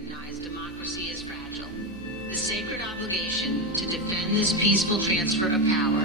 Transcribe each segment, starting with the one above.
recognize democracy is fragile. The sacred obligation to defend this peaceful transfer of power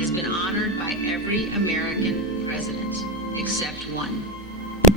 has been honored by every American president, except one.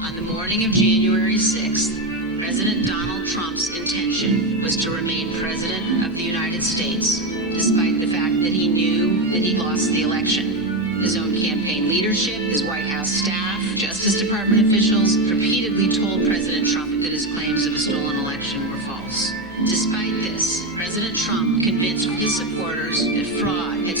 On the morning of January 6th, President Donald Trump's intention was to remain President of the United States, despite the fact that he knew that he lost the election. His own campaign leadership, his White House staff, Justice Department officials repeatedly told President Trump that his claims of a stolen election were false. Despite this, President Trump convinced his supporters that fraud had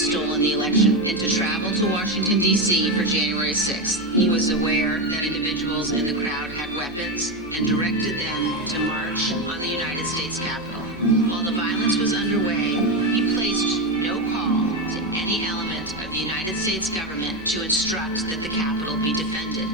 stolen the election and to travel to Washington, D.C. for January 6th. He was aware that individuals in the crowd had weapons and directed them to march on the United States Capitol. While the violence was underway, he placed no call to any element of the United States government to instruct that the Capitol be defended.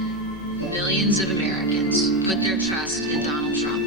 Millions of Americans put their trust in Donald Trump.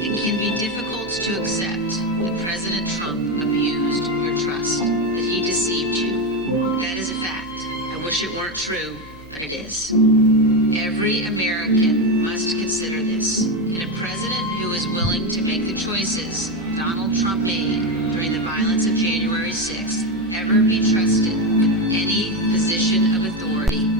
It can be difficult to accept that President Trump abused your trust, that he deceived you. That is a fact. I wish it weren't true, but it is. Every American must consider this. Can a president who is willing to make the choices Donald Trump made during the violence of January 6th ever be trusted with any position of authority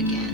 again?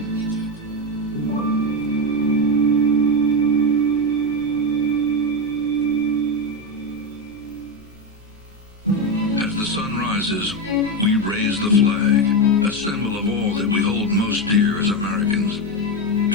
As the sun rises, we raise the flag, a symbol of all that we hold most dear as Americans.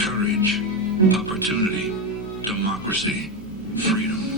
Courage, opportunity, democracy, freedom.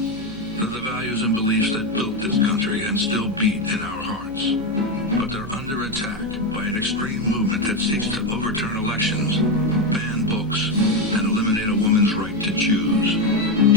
They're the values and beliefs that built this country and still beat in our hearts. But they're under attack by an extreme movement that seeks to overturn elections, ban books, and eliminate a woman's right to choose.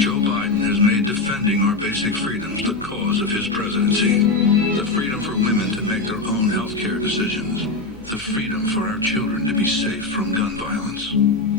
Joe Biden has made defending our basic freedoms the cause of his presidency. The freedom for women to make their own health care decisions. The freedom for our children to be safe from gun violence.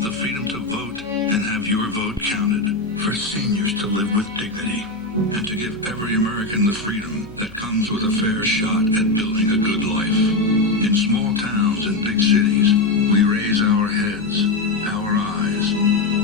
The freedom to vote and have your vote counted. For seniors to live with dignity. And to give every American the freedom that comes with a fair shot at building a good life. In small towns and big cities, we raise our heads, our eyes,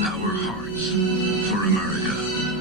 our hearts for America,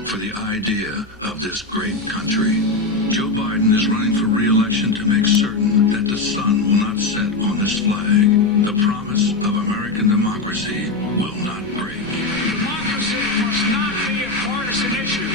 for the idea of this great country. Joe Biden is running for re-election to make certain that the sun will not set on this flag. The promise of American democracy will not break. Democracy must not be a partisan issue.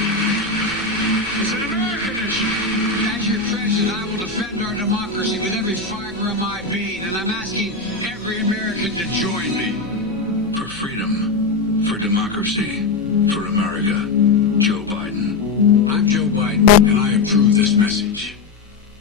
It's an American issue. As your president, I will defend our democracy with every fiber of my being, and I'm asking every American to join me. For freedom, for democracy, for America, Joe Biden. I'm Joe Biden, and I approve this message.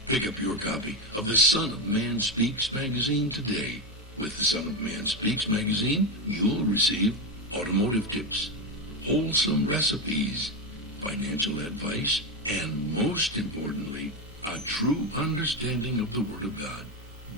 Pick up your copy of The Son of Man Speaks magazine today. With The Son of Man Speaks magazine, you'll receive automotive tips, wholesome recipes, financial advice, and most importantly, a true understanding of the Word of God.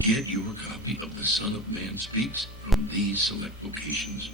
Get your copy of The Son of Man Speaks from these select locations.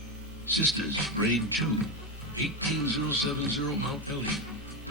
Sisters Brave 2, 18070 Mount Elliott,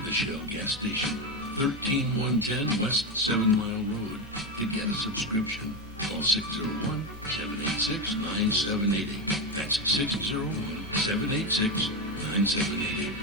the Shell gas station, 13110 West 7 Mile Road. To get a subscription, call 601-786-9788. That's 601-786-9788.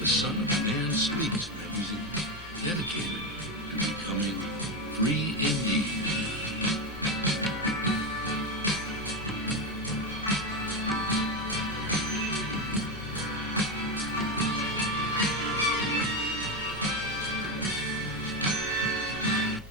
The Son of Man Speaks magazine, dedicated to becoming free indeed.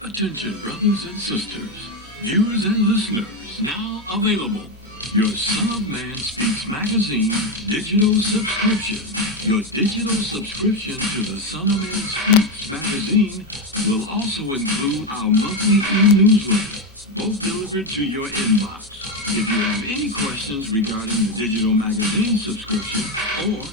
Attention, brothers and sisters, viewers and listeners, now available. Your Son of Man Speaks magazine digital subscription. Your digital subscription to the Son of Man Speaks magazine will also include our monthly e-newsletter, both delivered to your inbox. If you have any questions regarding the digital magazine subscription or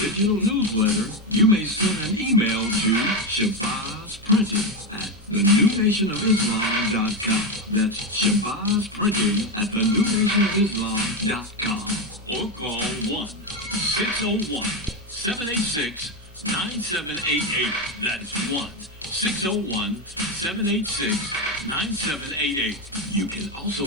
digital newsletter, you may send an email to shabazprinting@thenewnationofislam.com. That's shabazprinting@thenewnationofislam.com. Or call 1-601-786-9788. That's 1-601-786-9788. 9788. You can also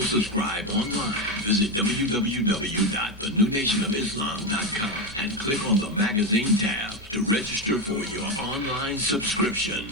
subscribe online. Visit www.thenewnationofislam.com and click on the magazine tab to register for your online subscription.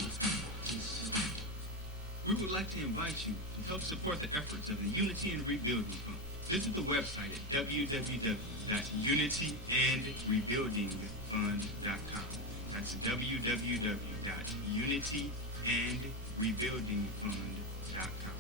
We would like to invite you to help support the efforts of the Unity and Rebuilding Fund. Visit the website at www.unityandrebuildingfund.com. That's www.unityandrebuildingfund.com.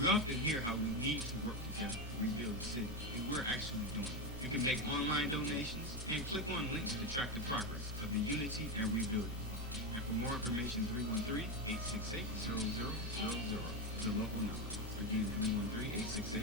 We often hear how we need to work together to rebuild the city, and we're actually doing it. You can make online donations and click on links to track the progress of the Unity and Rebuilding Fund. And for more information, 313-868-0000 is a local number. Again, 313-868-0000.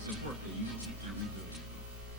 Support the Unity and Rebuilding Fund.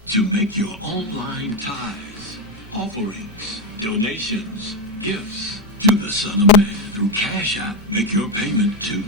To make your online tithes, offerings, donations, gifts to the Son of Man through Cash App, make your payment to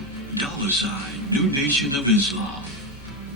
$New Nation of Islam.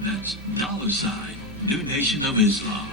That's $New Nation of Islam.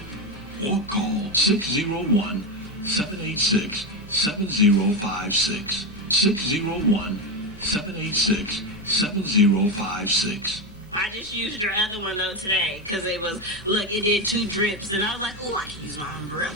Or call 601-786-7056. 601-786-7056. I just used your other one though today because it was, look, it did 2 drips and I was like, oh, I can use my umbrella.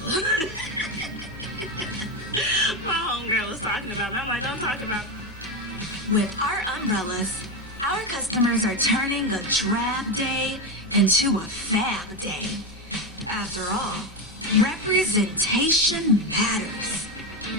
My homegirl was talking about it. I'm like, don't talk about it. With our umbrellas, our customers are turning a drab day into a fab day. After all, representation matters.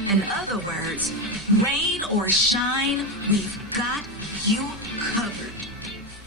In other words, rain or shine, we've got you covered.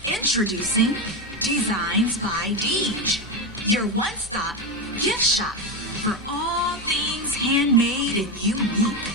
Introducing Designs by Deej, your one-stop gift shop for all things handmade and unique.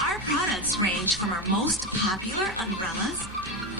Our products range from our most popular umbrellas,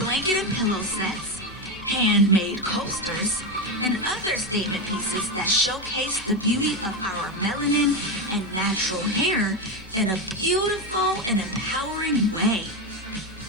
blanket and pillow sets, handmade coasters, and other statement pieces that showcase the beauty of our melanin and natural hair in a beautiful and empowering way.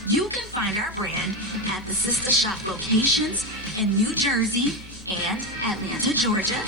You can find our brand at the sister shop locations in New Jersey and Atlanta, Georgia,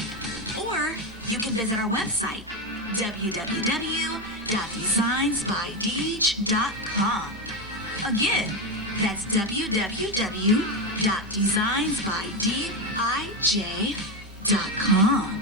or you can visit our website, www.designsbydeej.com. Again, that's www.designsbydeej.com.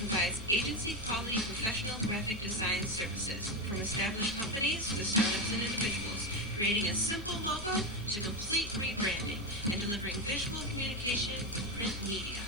Provides agency-quality professional graphic design services from established companies to startups and individuals, creating a simple logo to complete rebranding and delivering visual communication with print media.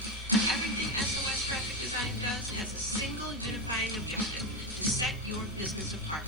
Everything SOS Graphic Design does has a single unifying objective: to set your business apart.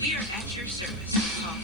We are at your service. Call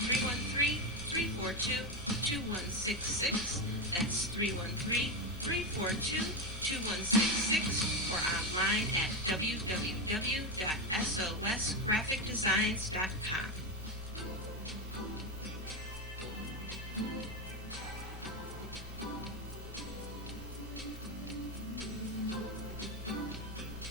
313-342-2166. That's 313-342-2166 or online at www.sosgraphicdesigns.com.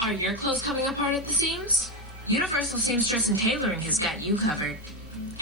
Are your clothes coming apart at the seams? Universal Seamstress and Tailoring has got you covered.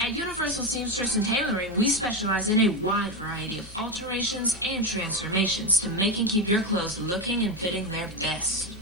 At Universal Seamstress and Tailoring, we specialize in a wide variety of alterations and transformations to make and keep your clothes looking and fitting their best.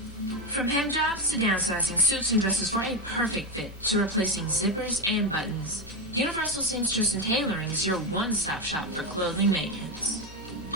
From hem jobs to downsizing suits and dresses for a perfect fit to replacing zippers and buttons, Universal Seamstress and Tailoring is your one-stop shop for clothing maintenance.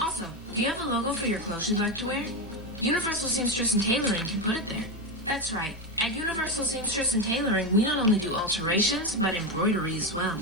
Also, do you have a logo for your clothes you'd like to wear? Universal Seamstress and Tailoring can put it there. That's right. At Universal Seamstress and Tailoring, we not only do alterations, but embroidery as well.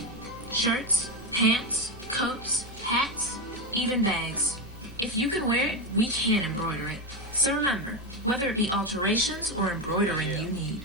Shirts, pants, coats, hats, even bags. If you can wear it, we can embroider it. So remember, whether it be alterations or embroidering you need,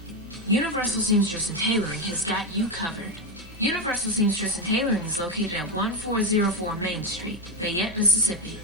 Universal Seamstress and Tailoring has got you covered. Universal Seamstress and Tailoring is located at 1404 Main Street, Fayette, Mississippi.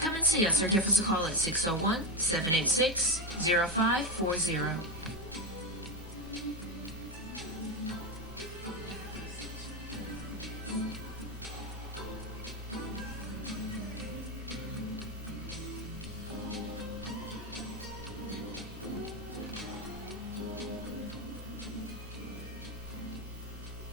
Come and see us or give us a call at 601-786-0540.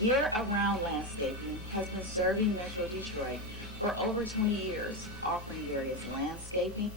Year-Around Landscaping has been serving Metro Detroit for over 20 years, offering various landscaping,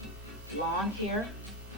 lawn care,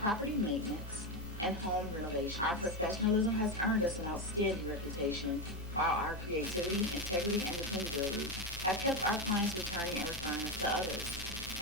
property maintenance, and home renovation. Our professionalism has earned us an outstanding reputation, while our creativity, integrity, and dependability have kept our clients returning and referring us to others.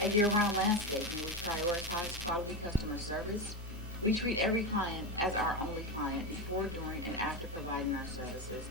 At Year-Round Landscaping, we prioritize quality customer service. We treat every client as our only client before, during, and after providing our services.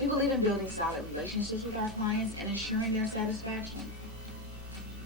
We believe in building solid relationships with our clients and ensuring their satisfaction.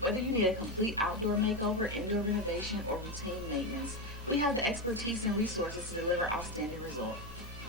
Whether you need a complete outdoor makeover, indoor renovation, or routine maintenance, we have the expertise and resources to deliver outstanding results.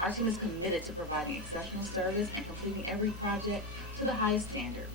Our team is committed to providing exceptional service and completing every project to the highest standard.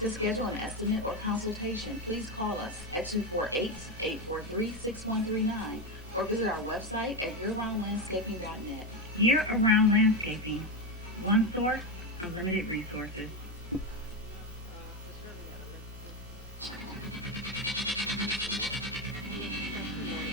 To schedule an estimate or consultation, please call us at 248-843-6139 or visit our website at yearoundlandscaping.net. Year-Around Landscaping. One source, unlimited resources.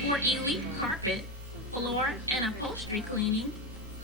For elite carpet, floor, and upholstery cleaning,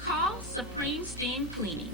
call Supreme Steam Cleaning.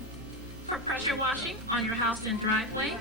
For pressure washing on your house and driveway,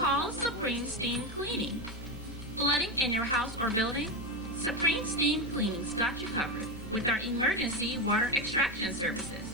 call Supreme Steam Cleaning. Flooding in your house or building? Supreme Steam Cleaning's got you covered with our emergency water extraction services.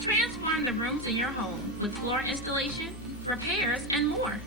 Transform the rooms in your home with floor installation, repairs, and more.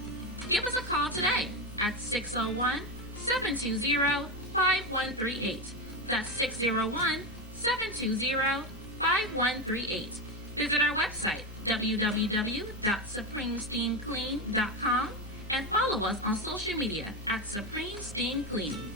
Give us a call today at 601-720-5138. That's 601-720-5138. Visit our website, www.supremesteamclean.com, and follow us on social media at Supreme Steam Cleaning.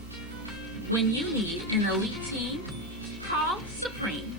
When you need an elite team, call Supreme.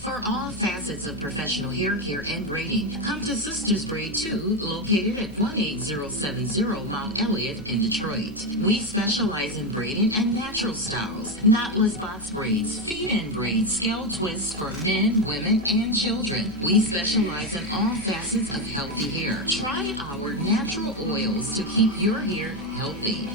For all facets of professional hair care and braiding, come to Sisters Braid 2, located at 18070 Mount Elliott in Detroit. We specialize in braiding and natural styles, knotless box braids, feed-in braids, scale twists for men, women, and children. We specialize in all facets of healthy hair. Try our natural oils to keep your hair healthy.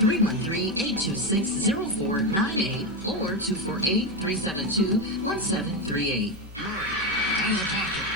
313-826-0498 or 248-372-1738. Murray, out of the pocket.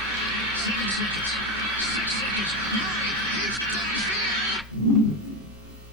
7 seconds. 6 seconds. Murray hits downfield.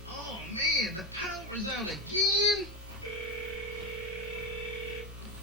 Oh, man, the power's out again.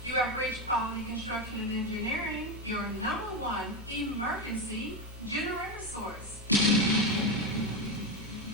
You have reached Quality Construction and Engineering, your #1 emergency generator source.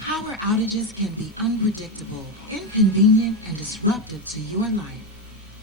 Power outages can be unpredictable, inconvenient, and disruptive to your life.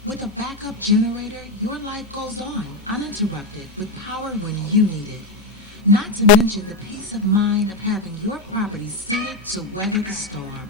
With a backup generator, your life goes on uninterrupted with power when you need it. Not to mention the peace of mind of having your property suited to weather the storm.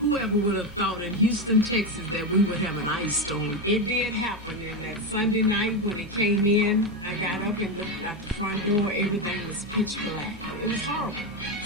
Whoever would have thought in Houston, Texas, that we would have an ice storm? It did happen, and that Sunday night when it came in, I got up and looked out the front door. Everything was pitch black. It was horrible.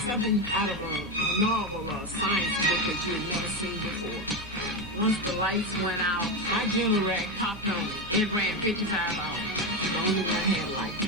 Something out of a novel or a science book that you had never seen before. Once the lights went out, my generator popped on. It ran 55 hours. The only one had lights.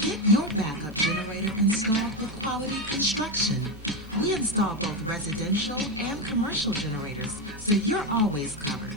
Get your backup generator installed with Quality Construction. We install both residential and commercial generators, so you're always covered.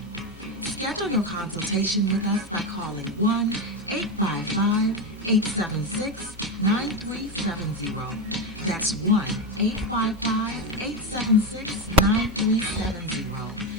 Schedule your consultation with us by calling 1-855-876-9370. That's 1-855-876-9370.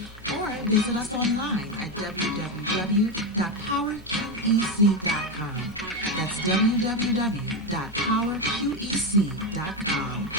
Or visit us online at www.powerqec.com. That's www.powerqec.com.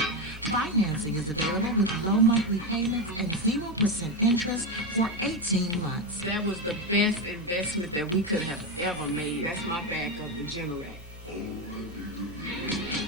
Financing is available with low monthly payments and 0% interest for 18 months. That was the best investment that we could have ever made. That's my backup, the generator.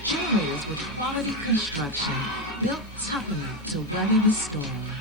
Generators with Quality Construction, built tough enough to weather the storm.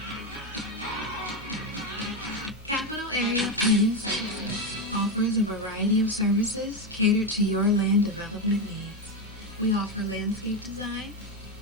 Capital Area Planning Services offers a variety of services catered to your land development needs. We offer landscape design,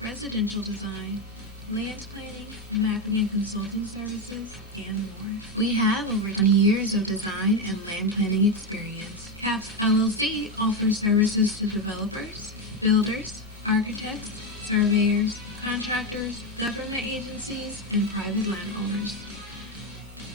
residential design, land planning, mapping and consulting services, and more. We have over 20 years of design and land planning experience. CAPS LLC offers services to developers, builders, architects, surveyors, contractors, government agencies, and private landowners.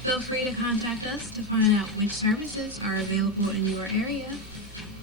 Feel free to contact us to find out which services are available in your area.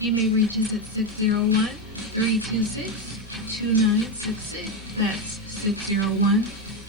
You may reach us at 601-326-2966. That's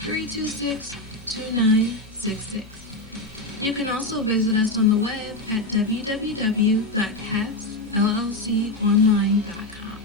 601-326-2966. You can also visit us on the web at www.capsllconline.com.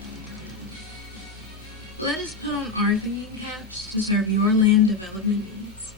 Let us put on our thinking caps to serve your land development needs.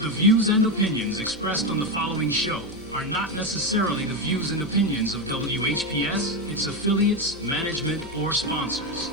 The views and opinions expressed on the following show are not necessarily the views and opinions of WHPS, its affiliates, management, or sponsors.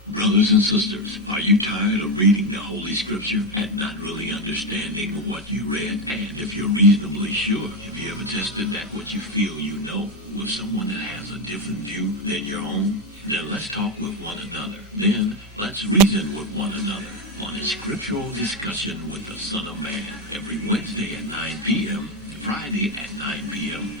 Brothers and sisters, are you tired of reading the Holy Scripture and not really understanding what you read? And if you're reasonably sure, have you ever tested that what you feel you know with someone that has a different view than your own? Then let's talk with one another. Then let's reason with one another on a Scriptural Discussion with the Son of Man every Wednesday at 9 p.m., Friday at 9 p.m.,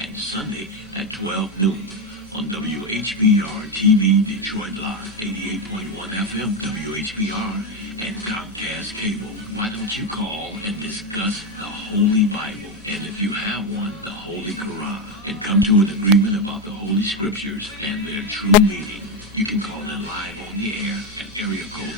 and Sunday at 12 noon. On WHPR TV Detroit Live, 88.1 FM WHPR, and Comcast Cable. Why don't you call and discuss the Holy Bible, and if you have one, the Holy Quran, and come to an agreement about the Holy Scriptures and their true meaning? You can call in live on the air at area code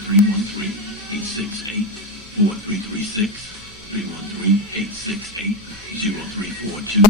313-868-4336, 313-868-0342,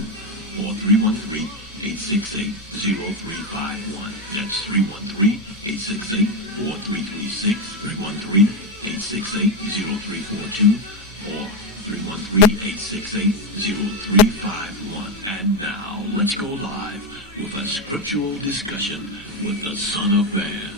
or 313-868-0351. That's 313-868-4336, 313-868-0342, or 313-868-0351. And now, let's go live with a Scriptural Discussion with the Son of Man.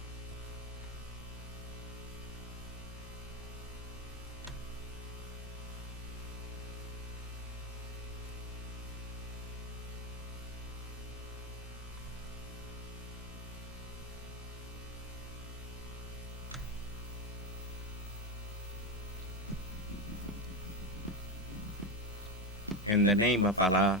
In the name of Allah,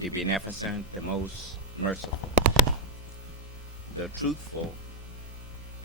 the Beneficent, the Most Merciful, the Truthful,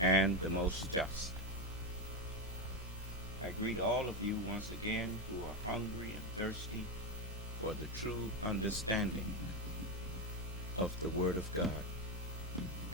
and the Most Just. I greet all of you once again who are hungry and thirsty for the true understanding of the Word of God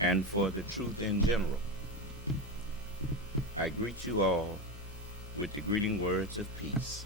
and for the truth in general. I greet you all with the greeting words of peace.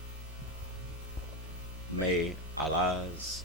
May Allah's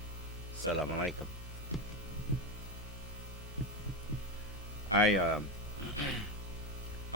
salam alaikum. I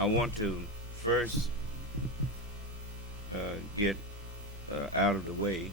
want to first get out of the way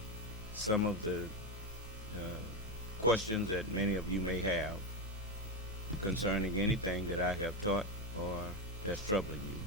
some of the questions that many of you may have concerning anything that I have taught or that's troubling you,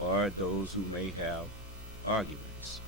or those who may have arguments.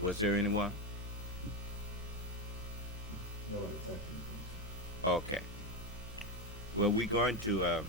Was there anyone? Nobody touched anything. Okay. Well, we're going to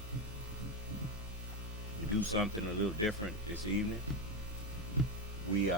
do something a little different this evening. We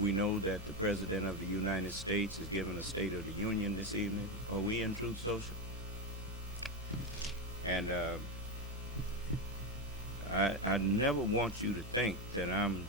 know that the President of the United States is giving a State of the Union this evening. Are we in Truth Social? And I never want you to think that I'm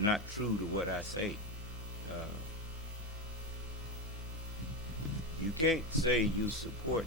not true to what I say. You can't say you support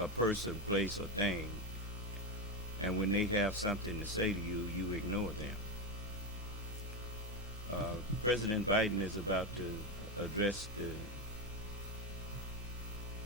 a person, place, or thing, and when they have something to say to you, you ignore them. President Biden is about to address the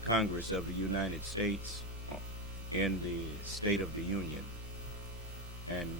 Congress of the United States in the State of the Union, and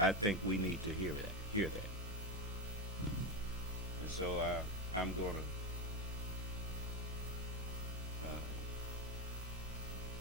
I think we need to hear that. And so I'm going to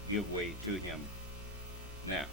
give way to him now.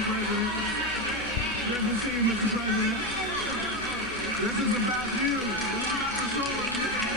Mr. President. Good to see you, Mr. President. This is about you. This is about the soul of the nation.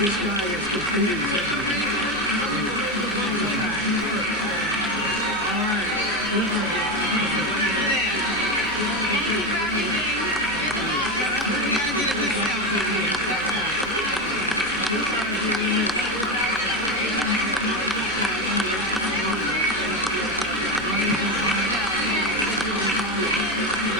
This guy is completing technically. All right.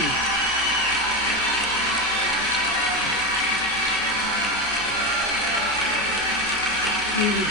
you.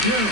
Jill.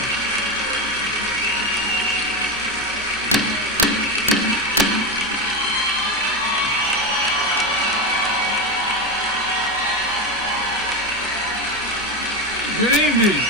Good evening.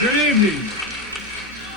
Good evening.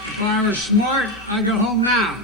If I were smart, I'd go home now.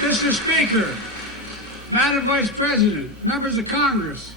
Mr. Speaker, Madam Vice President, members of Congress,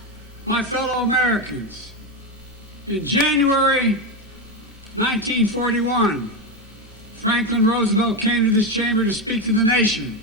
my fellow Americans, in January 1941, Franklin Roosevelt came to this chamber to speak to the nation,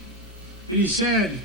and he said,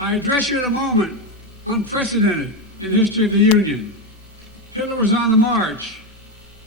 "I address you at a moment unprecedented in the history of the Union. Hitler was on the march.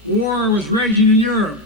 War was raging in Europe.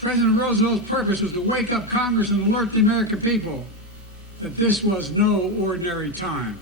President Roosevelt's purpose was to wake up Congress and alert the American people that this was no ordinary time.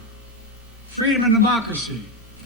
Freedom and democracy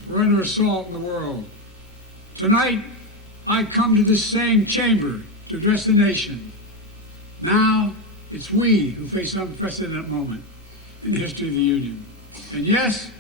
were under assault in the world. Tonight, I come to this same chamber to address the nation. Now, it's we who face an unprecedented moment in the history of the Union. And yes,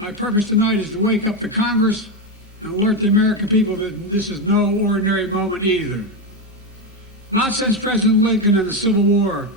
my purpose tonight is to wake up the Congress and alert the American people that this is no ordinary moment either. Not since President Lincoln and the Civil War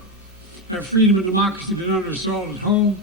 have freedom and democracy been under assault at home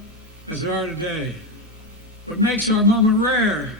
as they are today. What makes our moment rare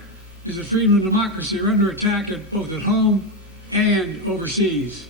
is that freedom and democracy are under attack both at home and overseas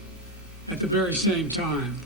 at the very same time.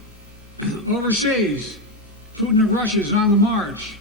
Overseas, Putin of Russia is on the march,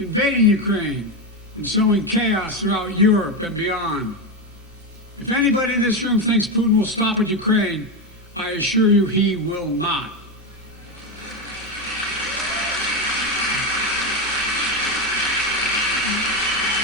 invading Ukraine and sowing chaos throughout Europe and beyond. If anybody in this room thinks Putin will stop at Ukraine, I assure you he will not.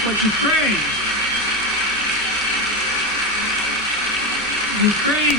But Ukraine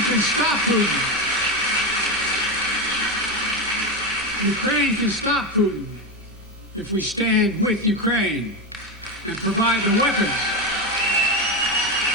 can stop Putin. Ukraine can stop Putin if we stand with Ukraine and provide the weapons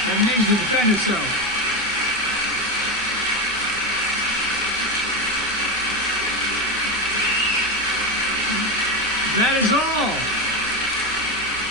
that it needs to defend itself. That is all.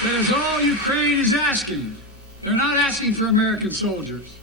That is all Ukraine is asking. They're not asking for American soldiers.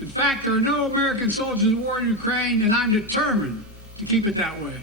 In fact, there are no American soldiers in war in Ukraine, and I'm determined to keep it that way.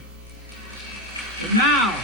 But now,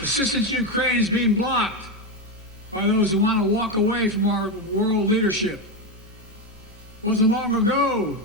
assistance to Ukraine is being blocked by those who want to walk away from our world leadership. It wasn't long ago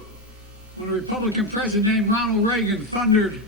when a Republican president named Ronald Reagan thundered,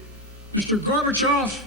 "Mr. Gorbachev,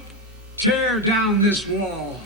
tear down this wall."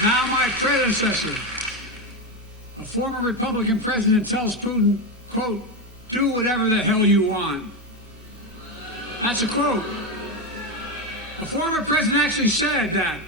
Now my predecessor, a former Republican president, tells Putin, quote, "Do whatever the hell you want." That's a quote. A former president actually said that,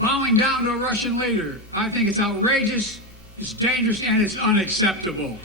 bowing down to a Russian leader. I think it's outrageous, it's dangerous, and it's unacceptable.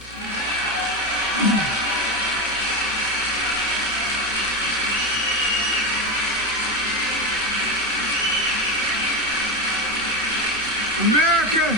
America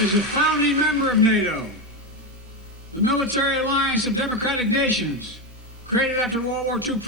is a founding member of NATO, the military alliance of democratic nations, created after World War II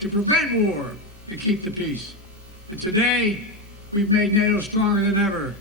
to prevent war and keep the peace. And today, we've made NATO stronger than ever.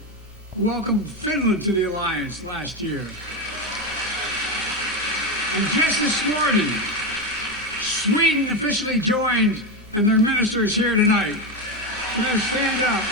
We welcomed Finland to the alliance last year. And just this morning, Sweden officially joined, and their minister is here tonight. So let's stand up.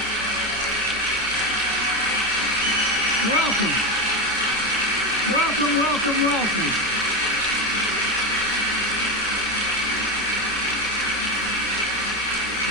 Welcome. Welcome, welcome, welcome.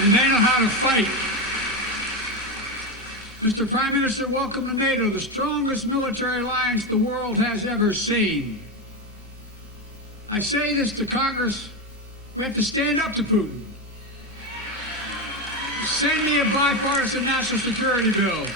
And they know how to fight. Mr. Prime Minister, welcome to NATO, the strongest military alliance the world has ever seen. I say this to Congress, we have to stand up to Putin. Send me a bipartisan national security bill.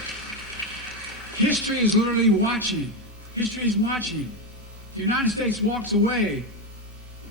History is literally watching. History is watching. If the United States walks away,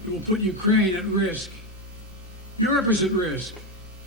It will put Ukraine at risk. Europe is at risk.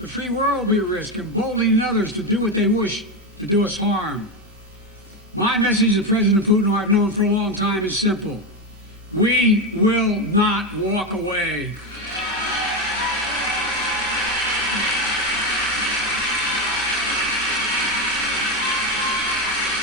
The free world will be at risk, emboldening others to do what they wish to do us harm. My message to President Putin, who I've known for a long time, is simple. We will not walk away.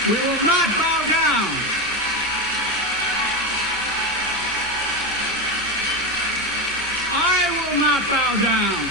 We will not bow down. I will not bow down.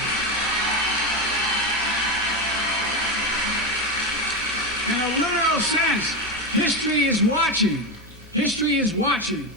In a literal sense, history is watching. History is watching.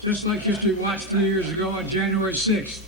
Just like history watched 3 years ago on January 6th,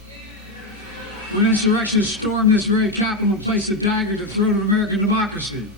when insurrectionists stormed this very Capitol and placed a dagger to the throat of American democracy.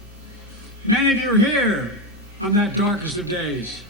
Many of you were here on that darkest of days.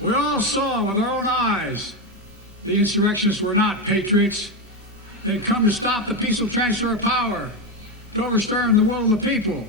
We all saw with our own eyes the insurrectionists were not patriots. They'd come to stop the peaceful transfer of power, to overturn the will of the people.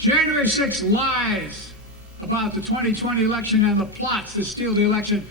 January 6th lies about the 2020 election and the plots to steal the election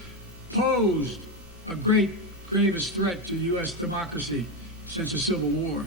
posed a gravest threat to U.S. democracy since the Civil War.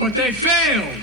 But they failed.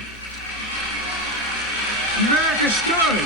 America stood.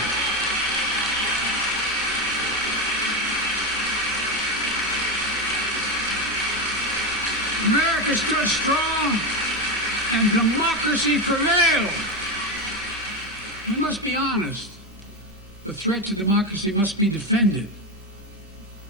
America stood strong and democracy prevailed. We must be honest. The threat to democracy must be defended.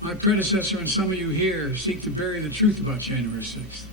My predecessor and some of you here seek to bury the truth about January 6th.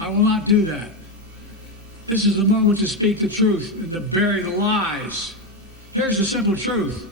I will not do that. This is the moment to speak the truth and to bury the lies. Here's the simple truth.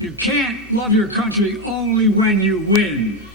You can't love your country only when you win.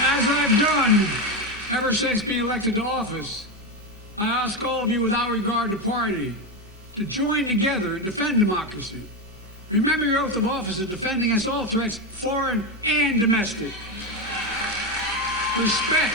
As I've done ever since being elected to office, I ask all of you without regard to party to join together and defend democracy. Remember your oath of office of defending against all threats, foreign and domestic. Respect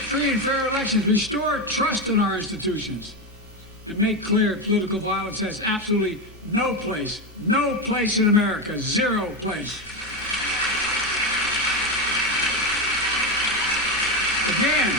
free and fair elections, restore trust in our institutions, and make clear political violence has absolutely no place in America, zero place. Again,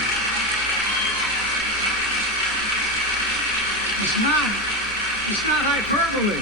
it's not hyperbole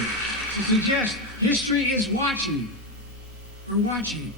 to suggest history is watching. We're watching.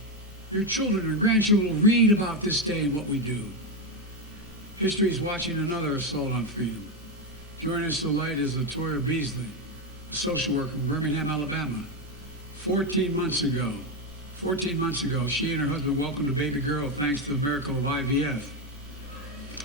Your children and grandchildren will read about this day and what we do. History is watching another assault on freedom. Joining us tonight is Latoya Beasley, a social worker from Birmingham, Alabama. 14 months ago, she and her husband welcomed a baby girl thanks to the miracle of IVF.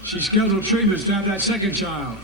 She scheduled treatments to have that second child.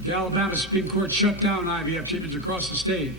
The Alabama Supreme Court shut down IVF treatments across the state,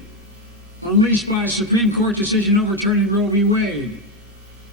unleashed by a Supreme Court decision overturning Roe v. Wade.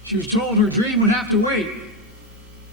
She was told her dream would have to wait.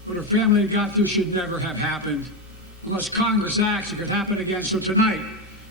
What her family had got through should never have happened. Unless Congress acts, it could happen again. So tonight,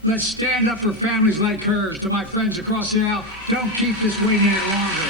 let's stand up for families like hers. To my friends across the aisle, don't keep this waiting any longer.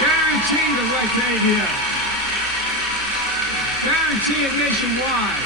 Guarantee the right to IVF. Guarantee it nationwide.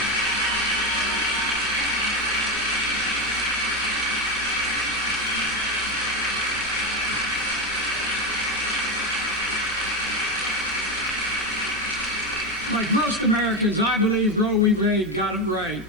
Like most Americans, I believe Roe v. Wade got it right.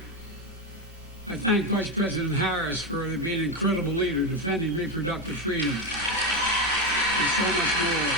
I thank Vice President Harris for being an incredible leader, defending reproductive freedom, and so much more.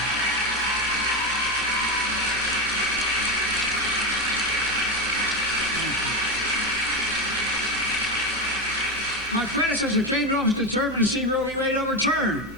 My predecessor came to office determined to see Roe v. Wade overturned.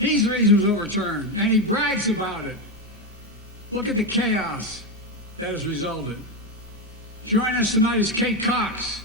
He's the reason it was overturned, and he brags about it. Look at the chaos that has resulted. Joining us tonight is Kate Cox,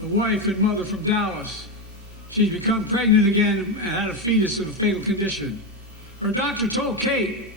the wife and mother from Dallas. She's become pregnant again and had a fetus with a fatal condition. Her doctor told Kate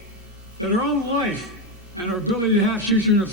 that her own life and her ability to have children in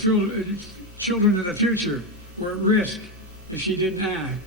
the future were at risk if she didn't act.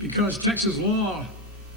Because Texas law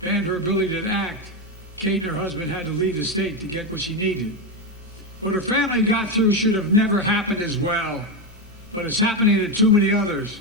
banned her ability to act, Kate and her husband had to leave the state to get what she needed. What her family got through should have never happened as well, but it's happening in too many others.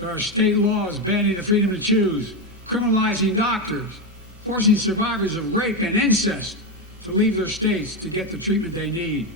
There are state laws banning the freedom to choose, criminalizing doctors, forcing survivors of rape and incest to leave their states to get the treatment they need.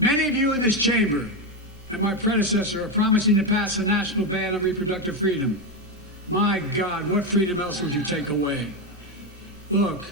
Many of you in this chamber and my predecessor are promising to pass a national ban on reproductive freedom. My God, what freedom else would you take away? Look,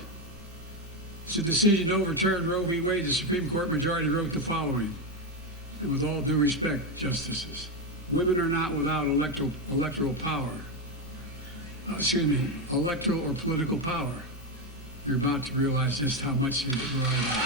it's a decision to overturn Roe v. Wade. The Supreme Court majority wrote the following, and with all due respect, justices, women are not without electoral power. Electoral or political power. You're about to realize just how much you're right about.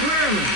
Clearly,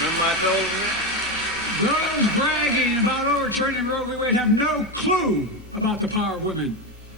Remember I told you? those bragging about overturning Roe v. Wade have no clue about the power of women.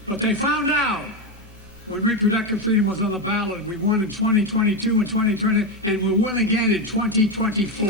But they found out when reproductive freedom was on the ballot. We won in 2022 and 2020, and we'll win again in 2024.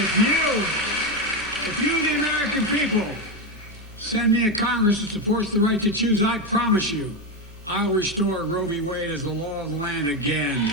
If you, the American people, send me a Congress that supports the right to choose, I promise you, I'll restore Roe v. Wade as the law of the land again.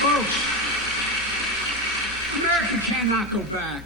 Folks, America cannot go back.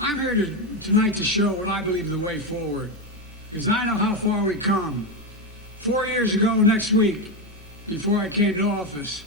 I'm here tonight to show what I believe is the way forward, because I know how far we've come. 4 years ago next week, before I came to office,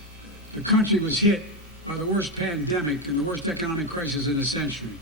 the country was hit by the worst pandemic and the worst economic crisis in a century.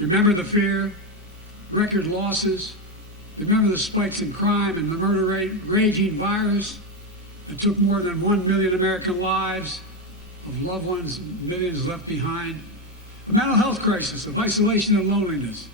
Remember the fear, record losses? Remember the spikes in crime and the murder rate, raging virus that took more than 1 million American lives, of loved ones, millions left behind? A mental health crisis of isolation and loneliness.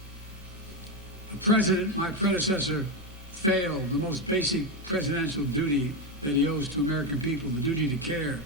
A president, my predecessor, failed the most basic presidential duty that he owes to American people, the duty to care.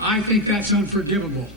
I think that's unforgivable.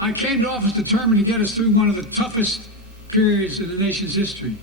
I came to office determined to get us through one of the toughest periods in the nation's history.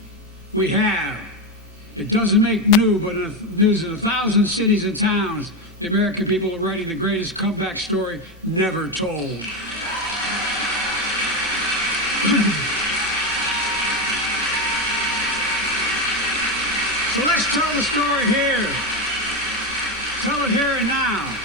We have. It doesn't make news in 1,000 cities and towns. The American people are writing the greatest comeback story never told. So let's tell the story here. Tell it here and now.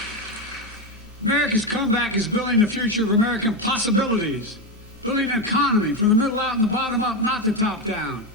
America's comeback is building the future of American possibilities, building an economy from the middle out and the bottom up, not the top down,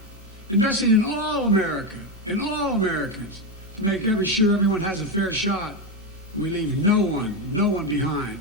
investing in all America, in all Americans, to make sure everyone has a fair shot. We leave no one behind.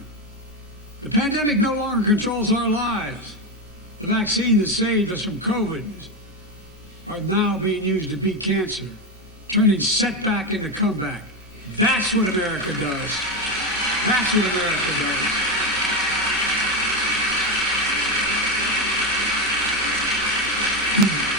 The pandemic no longer controls our lives. The vaccine that saved us from COVID are now being used to beat cancer, turning setback into comeback. That's what America does. That's what America does.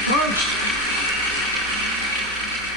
Folks,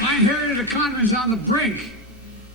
my inherited economy is on the brink.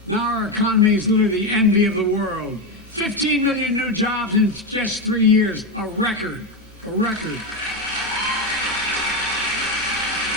Now our economy is literally the envy of the world. 15 million new jobs in just 3 years, a record. A record.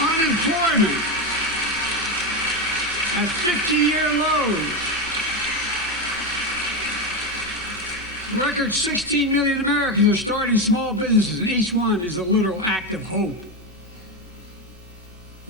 Unemployment at 50-year lows. A record 16 million Americans are starting small businesses, and each one is a literal act of hope.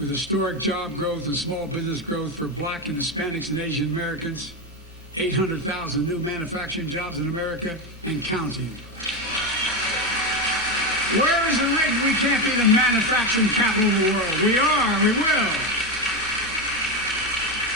With historic job growth and small business growth for Black and Hispanics and Asian Americans, 800,000 new manufacturing jobs in America and counting. Where is it written we can't be the manufacturing capital of the world? We are, we will.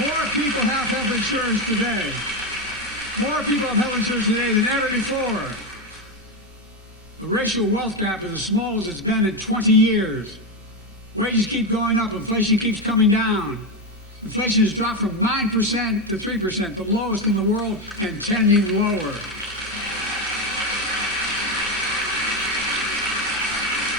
More people have health insurance today. More people have health insurance today than ever before. The racial wealth gap is as small as it's been in 20 years. Wages keep going up, inflation keeps coming down. Inflation has dropped from 9% to 3%, the lowest in the world, and tending lower.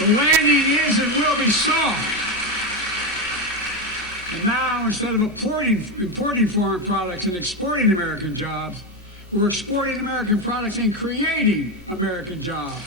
The landing is and will be soft. And now, instead of importing foreign products and exporting American jobs, we're exporting American products and creating American jobs.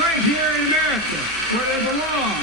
Right here in America, where they belong.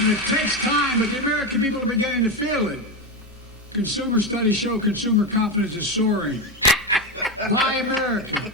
And it takes time, but the American people are beginning to feel it. Consumer studies show consumer confidence is soaring. Buy America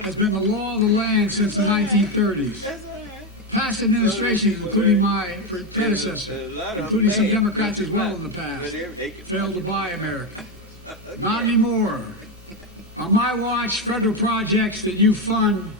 has been the law of the land since the 1930s. Past administrations, including my predecessor, including some Democrats as well in the past, failed to buy America. Not anymore. On my watch, federal projects that you fund,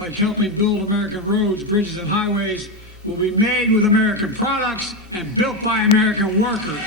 like helping build American roads, bridges, and highways, will be made with American products and built by American workers.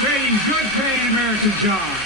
Creating good-paying American jobs.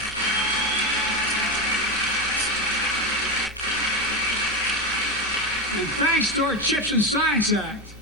And thanks to our CHIPS and Science Act,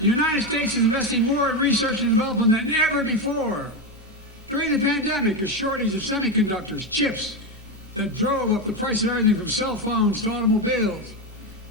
the United States is investing more in research and development than ever before. During the pandemic, a shortage of semiconductors, chips, that drove up the price of everything from cell phones to automobiles.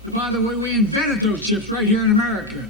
And by the way, we invented those chips right here in America.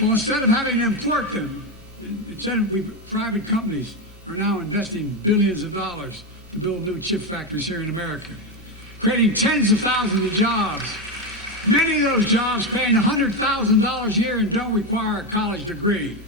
Well, instead of having to import them, private companies are now investing billions of dollars to build new chip factories here in America, creating tens of thousands of jobs. Many of those jobs paying $100,000 a year and don't require a college degree.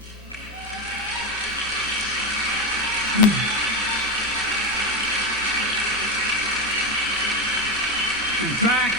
In fact,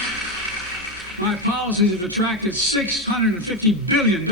my policies have attracted $650 billion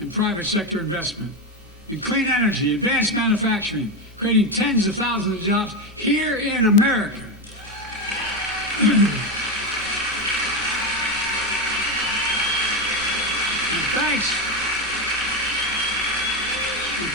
in private sector investment in clean energy, advanced manufacturing, creating tens of thousands of jobs here in America.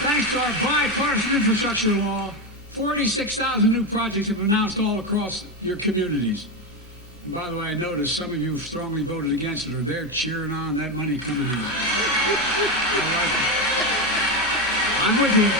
Thanks to our bipartisan infrastructure law, 46,000 new projects have been announced all across your communities. And by the way, I noticed some of you strongly voted against it, or they're cheering on that money coming in. I like it. I'm with you.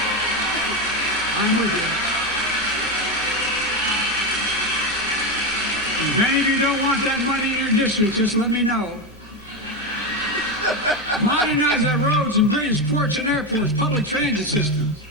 I'm with you. If any of you don't want that money in your district, just let me know. Modernize our roads and bridges, ports and airports, public transit systems.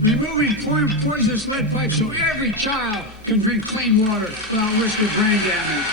Removing poisonous lead pipes so every child can drink clean water without risk of brain damage.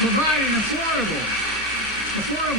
Providing affordable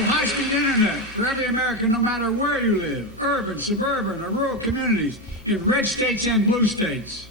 high-speed internet for every American, no matter where you live, urban, suburban, or rural communities, in red states and blue states.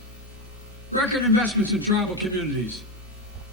Record investments in tribal communities.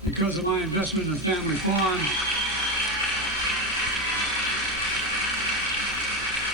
Because of my investment in the family farm,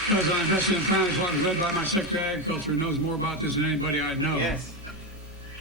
because I invested in family farms led by my Secretary of Agriculture, who knows more about this than anybody I know. Yes.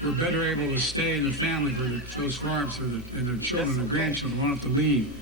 We're better able to stay in the family for those farms and their children and grandchildren won't have to leave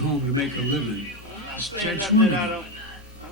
home to make a living. I'm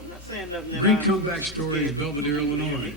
not saying nothing. Great comeback story is Belvedere, Illinois,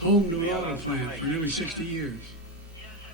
home to an auto plant for nearly 60 years.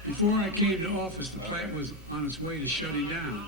Before I came to office, the plant was on its way to shutting down.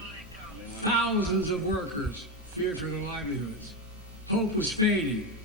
Thousands of workers feared for their livelihoods. Hope was fading.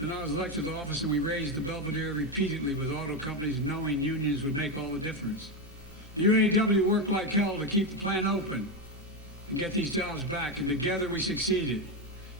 Then I was elected to office and we raised the Belvedere repeatedly with auto companies knowing unions would make all the difference. The UAW worked like hell to keep the plant open and get these jobs back, and together we succeeded.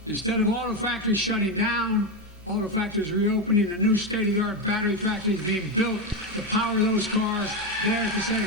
Instead of auto factories shutting down, auto factories reopening, and new state-of-the-art battery factories being built to power those cars there at the same.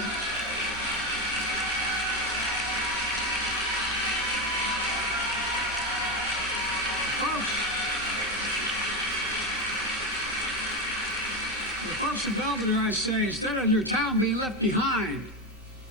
The folks of Belvedere, I say, instead of your town being left behind,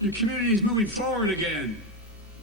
your community is moving forward again.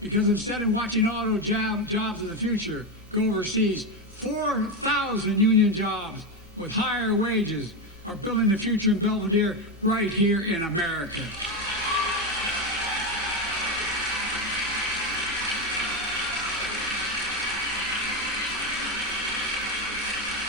Because instead of watching auto jobs in the future go overseas, 4,000 union jobs with higher wages are building the future in Belvedere right here in America.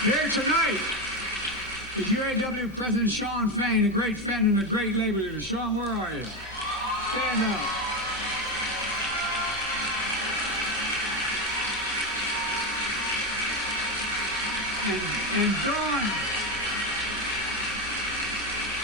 Here tonight is UAW President Shawn Fain, a great friend and a great labor leader. Shawn, where are you? Stand up.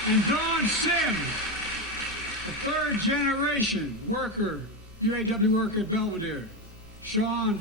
And Dawn Sims, a third-generation worker, UAW worker at Belvedere. Sean,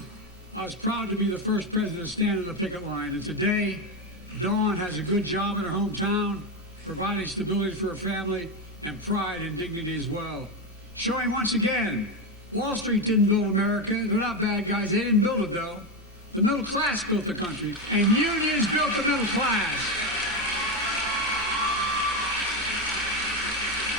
I was proud to be the first president to stand on the picket line. And today, Dawn has a good job in her hometown, providing stability for her family and pride and dignity as well. Showing once again, Wall Street didn't build America. They're not bad guys. They didn't build it, though. The middle class built the country, and unions built the middle class.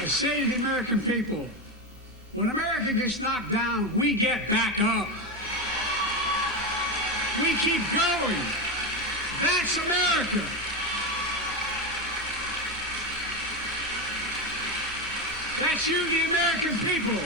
I say to the American people, when America gets knocked down, we get back up. We keep going. That's America. That's you, the American people.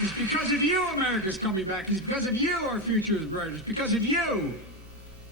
It's because of you America's coming back. It's because of you our future is bright. It's because of you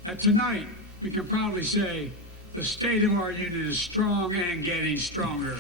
that tonight we can proudly say the state of our union is strong and getting stronger.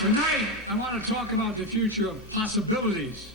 Tonight, I want to talk about the future of possibilities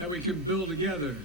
that we can build together.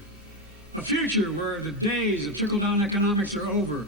A future where the days of trickle-down economics are over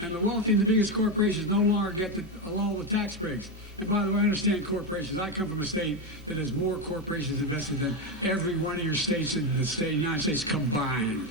and the wealthy and the biggest corporations no longer get all the tax breaks. And by the way, I understand corporations. I come from a state that has more corporations invested than every one of your states in the United States combined.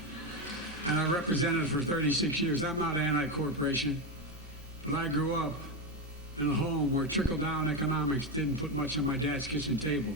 And I represented it for 36 years. I'm not anti-corporation, but I grew up in a home where trickle-down economics didn't put much on my dad's kitchen table.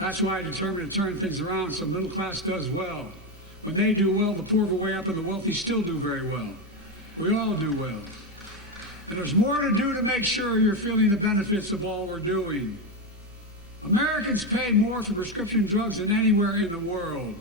That's why I determined to turn things around so middle class does well. When they do well, the poor go way up and the wealthy still do very well. We all do well. And there's more to do to make sure you're feeling the benefits of all we're doing. Americans pay more for prescription drugs than anywhere in the world.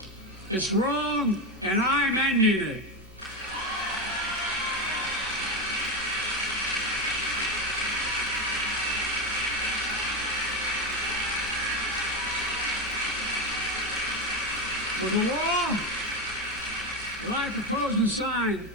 It's wrong, and I'm ending it. With the law that I proposed and signed,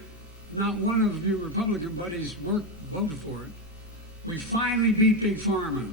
not one of you Republican buddies voted for it. We finally beat Big Pharma.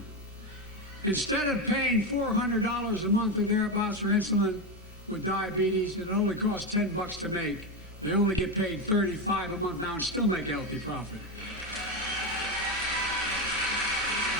Instead of paying $400 a month or thereabouts for insulin with diabetes, and it only costs $10 to make, they only get paid $35 a month now and still make a healthy profit.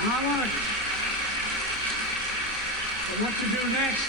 And I want to, what to do next?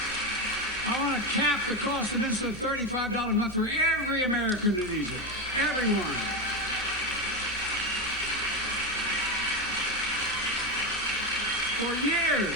I want to cap the cost of insulin at $35 a month for every American who needs it. Everyone. For years,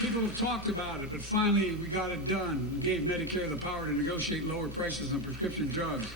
people have talked about it, but finally we got it done and gave Medicare the power to negotiate lower prices on prescription drugs,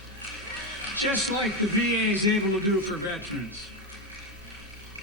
just like the VA is able to do for veterans.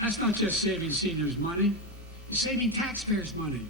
That's not just saving seniors money, it's saving taxpayers money.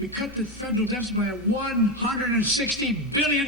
We cut the federal deficit by $160 billion.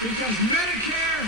Because Medicare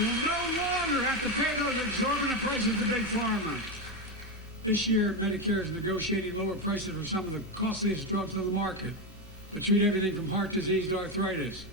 will no longer have to pay those exorbitant prices to Big Pharma. This year, Medicare is negotiating lower prices for some of the costliest drugs on the market to treat everything from heart disease to arthritis.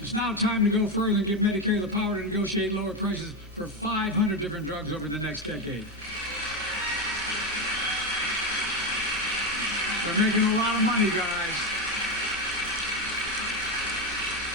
It's now time to go further and give Medicare the power to negotiate lower prices for 500 different drugs over the next decade. They're making a lot of money, guys.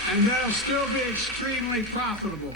And they'll still be extremely profitable.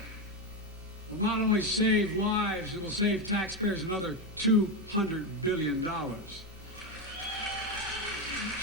It will not only save lives, it will save taxpayers another $200 billion.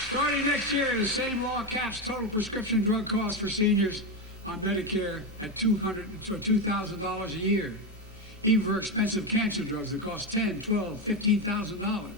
Starting next year, the same law caps total prescription drug costs for seniors on Medicare at $2,000 a year. Even for expensive cancer drugs that cost $10,000, $12,000, $15,000.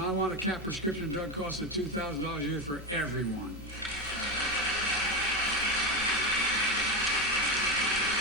I want to cap prescription drug costs at $2,000 a year for everyone.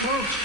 Folks,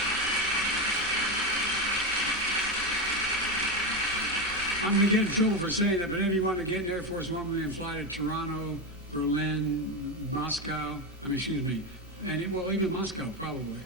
I'm going to get in trouble for saying that, but if you want to get in Air Force One with me and fly to Toronto, Berlin, Moscow, even Moscow probably.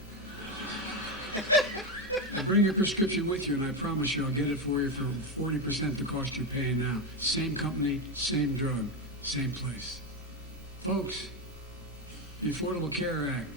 And bring your prescription with you, and I promise you I'll get it for you for 40% the cost you're paying now. Same company, same drug, same place. Folks, the Affordable Care Act,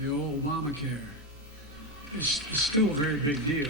the old Obamacare, it's still a very big deal.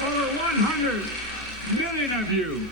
Over 100 million of you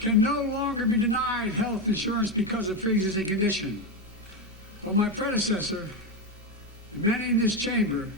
can no longer be denied health insurance because of pre-existing condition. Well, my predecessor, and many in this chamber,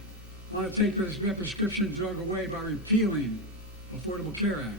want to take this prescription drug away by repealing the Affordable Care Act.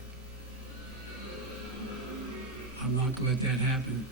I'm not going to let that happen.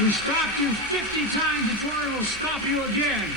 We stopped you 50 times before it will stop you again.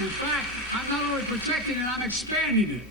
In fact, I'm not only protecting it, I'm expanding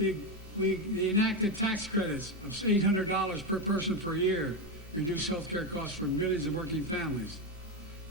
it. We enacted tax credits of $800 per person per year, reduce health care costs for millions of working families.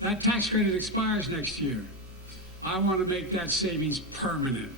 That tax credit expires next year. I want to make that savings permanent.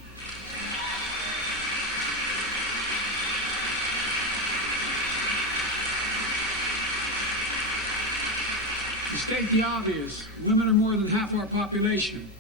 To state the obvious, women are more than half our population,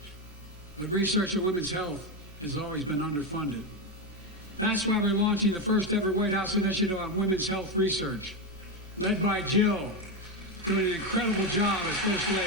but research on women's health has always been underfunded. That's why we're launching the first ever White House initiative on women's health research, led by Jill, doing an incredible job as First Lady.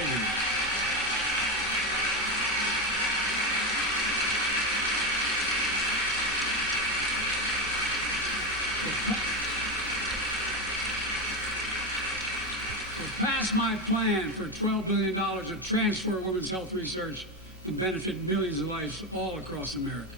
Pass my plan for $12 billion to transfer women's health research and benefit millions of lives all across America.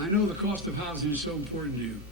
I know the cost of housing is so important to you.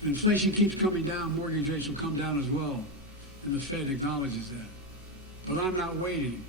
If inflation keeps coming down, mortgage rates will come down as well, and the Fed acknowledges that. But I'm not waiting.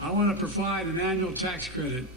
I want to provide an annual tax credit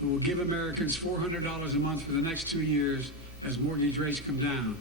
that will give Americans $400 a month for the next 2 years as mortgage rates come down,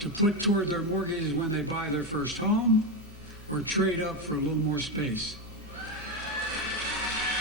to put toward their mortgages when they buy their first home or trade up for a little more space.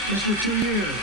Just for 2 years.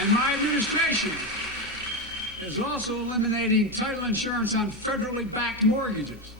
And my administration is also eliminating title insurance on federally backed mortgages.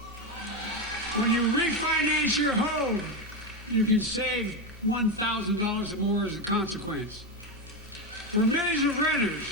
When you refinance your home, you can save $1,000 or more as a consequence. For millions of renters,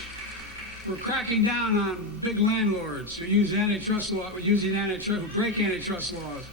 we're cracking down on big landlords who use antitrust law, who break antitrust laws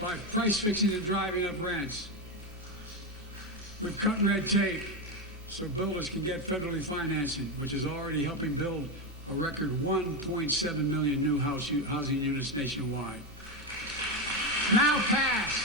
by price fixing and driving up rents. We've cut red tape so builders can get federally financing, which is already helping build a record 1.7 million new housing units nationwide. Now pass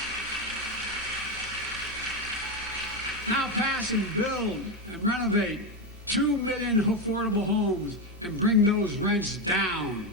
and build and renovate 2 million affordable homes and bring those rents down.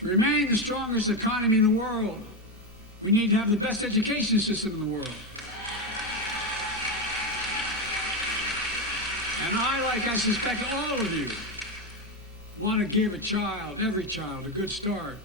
To remain the strongest economy in the world, we need to have the best education system in the world. And I suspect all of you, want to give every child, a good start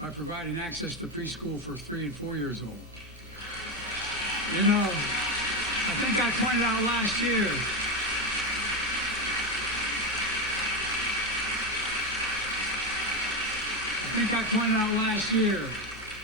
by providing access to preschool for 3 and 4 years old. You know, I think I pointed out last year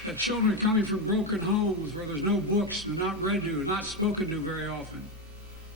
that children coming from broken homes where there's no books, they're not read to, not spoken to very often,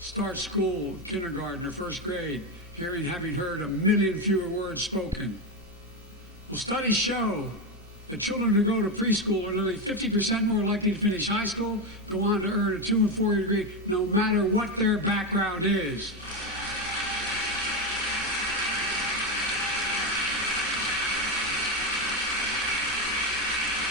start school, kindergarten, or first grade, having heard 1 million fewer words spoken. Well, studies show that children who go to preschool are nearly 50% more likely to finish high school, go on to earn a 2- and 4-year degree, no matter what their background is.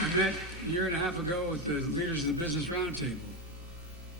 I met a year and a half ago with the leaders of the Business Roundtable.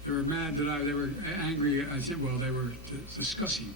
They were mad that they were angry. I think, well, they were discussing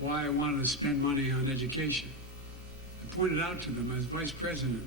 why I wanted to spend money on education. I pointed out to them as vice president,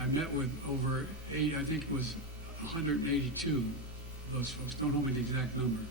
I met with over I think it was 182 of those folks. Don't hold me to the exact number.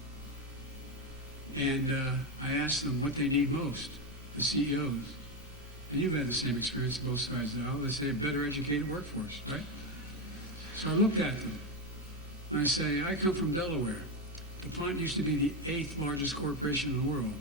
And I asked them what they need most, the CEOs. And you've had the same experience on both sides of the aisle. They say a better educated workforce, right? So I looked at them. And I say, I come from Delaware. DuPont used to be the 8th largest corporation in the world.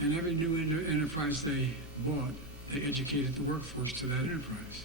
And every new enterprise they bought, they educated the workforce to that enterprise.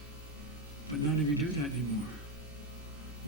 But none of you do that anymore.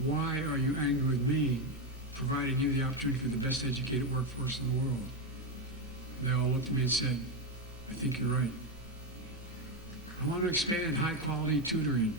Why are you angry with me providing you the opportunity for the best educated workforce in the world? And they all looked at me and said, I think you're right. I want to expand high-quality tutoring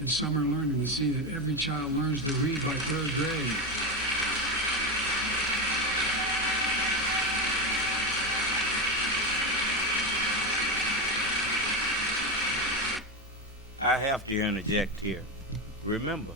and summer learning to see that every child learns to read by 3rd grade. I have to interject here. Remember,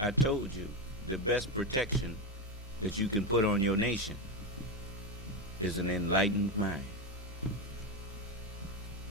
I told you the best protection that you can put on your nation is an enlightened mind.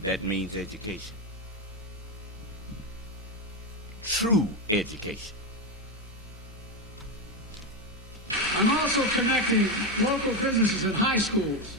That means education. True education. I'm also connecting local businesses and high schools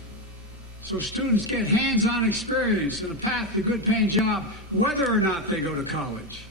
so students get hands-on experience and a path to a good-paying job whether or not they go to college.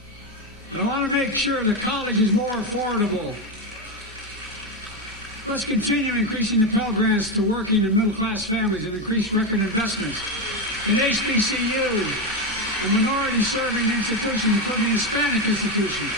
And I want to make sure that college is more affordable. Let's continue increasing the Pell Grants to working and middle-class families and increase record investments in HBCUs and minority-serving institutions, including the Hispanic institutions.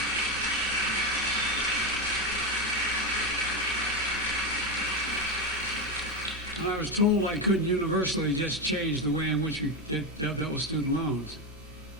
And I was told I couldn't universally just change the way in which we dealt with student loans.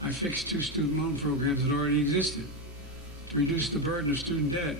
I fixed 2 student loan programs that already existed to reduce the burden of student debt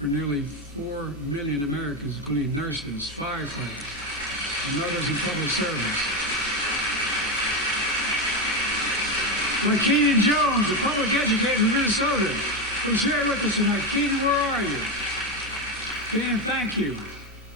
for nearly 4 million Americans, including nurses, firefighters, and others in public service. Like Keenan Jones, a public educator from Minnesota, who's here with us tonight. Keenan, where are you? Keenan, thank you.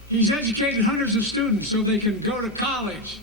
He's educated hundreds of students so they can go to college.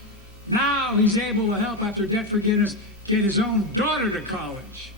Now he's able to help, after debt forgiveness, get his own daughter to college.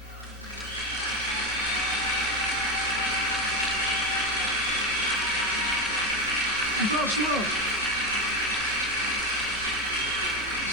And folks, look.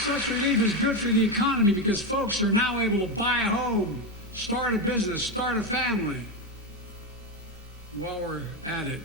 Such relief is good for the economy because folks are now able to buy a home, start a business, start a family. While we're at it,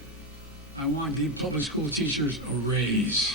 I want to give public school teachers a raise.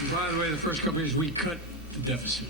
And by the way, the first couple of years we cut the deficit.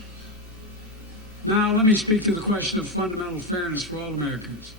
Now let me speak to the question of fundamental fairness for all Americans.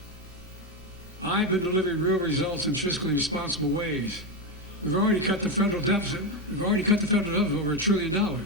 I've been delivering real results in fiscally responsible ways. We've already cut the federal deficit. We've already cut the federal deficit over $1 trillion. I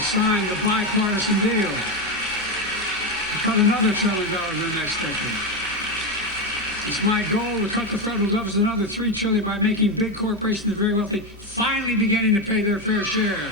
signed the bipartisan deal to cut another $1 trillion in the next decade. It's my goal to cut the federal deficit another $3 trillion by making big corporations and very wealthy finally beginning to pay their fair share.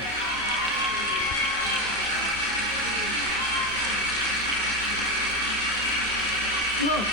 Look,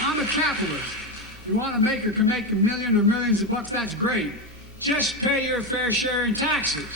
I'm a capitalist. If you want to make or can make $1 million or millions of bucks, that's great. Just pay your fair share in taxes.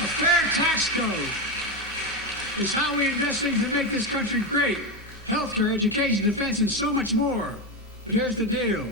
A fair tax code is how we invest things to make this country great. Healthcare, education, defense, and so much more. But here's the deal.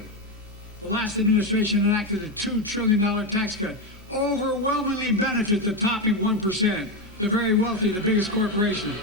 The last administration enacted a $2 trillion tax cut. Overwhelmingly benefit the topping 1%, the very wealthy, the biggest corporation,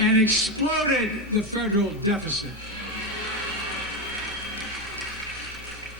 and exploded the federal deficit.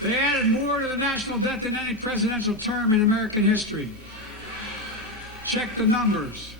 They added more to the national debt than any presidential term in American history. Check the numbers.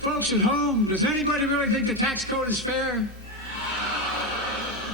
Folks at home, does anybody really think the tax code is fair?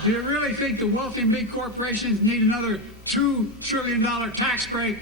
Do you really think the wealthy and big corporations need another $2 trillion tax break?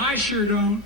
I sure don't.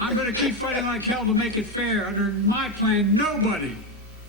I'm going to keep fighting like hell to make it fair. Under my plan, nobody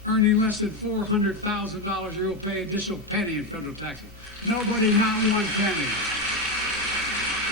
earning less than $400,000 a year will pay an additional penny in federal taxes. Nobody, not one penny.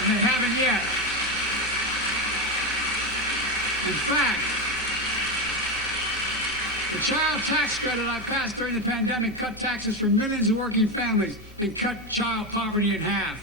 And they haven't yet. In fact, the child tax credit I passed during the pandemic cut taxes for millions of working families and cut child poverty in half.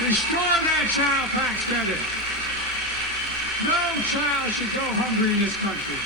Restore that child tax credit. No child should go hungry in this country.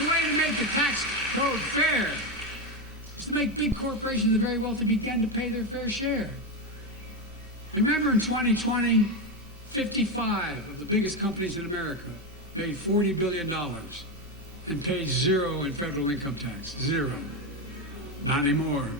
The way to make the tax code fair is to make big corporations, the very wealthy, begin to pay their fair share. Remember in 2020, 55 of the biggest companies in America made $40 billion and paid zero in federal income tax. Zero. Not anymore.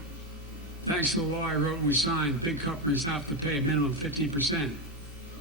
Thanks to the law I wrote and we signed, big companies have to pay a minimum of 15%.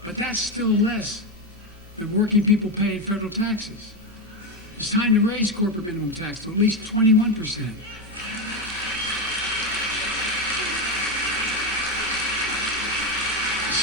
But that's still less than working people pay in federal taxes. It's time to raise corporate minimum tax to at least 21%.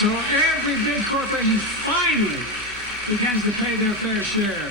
So every big corporation finally begins to pay their fair share.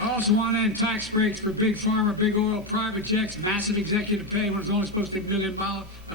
I also want to end tax breaks for big pharma, big oil, private jets, massive executive pay when it's only supposed to be $1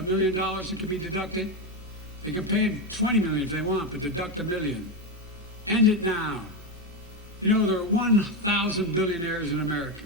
million that can be deducted. They can pay $20 million if they want, but deduct $1 million. End it now. You know, there are 1,000 billionaires in America.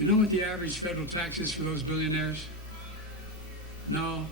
You know what the average federal tax is for those billionaires? No.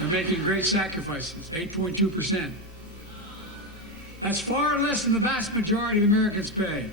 They're making great sacrifices, 8.2%. That's far less than the vast majority of Americans pay.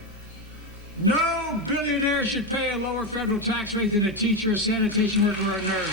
No billionaire should pay a lower federal tax rate than a teacher, a sanitation worker, or a nurse.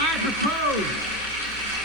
I propose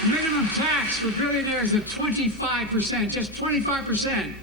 a minimum tax for billionaires at 25%, just 25%.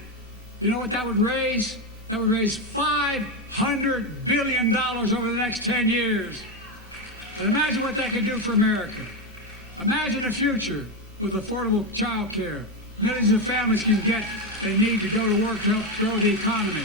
You know what that would raise? That would raise $500 billion over the next 10 years. And imagine what that could do for America. Imagine a future with affordable child care. Millions of families can get they need to go to work to help grow the economy.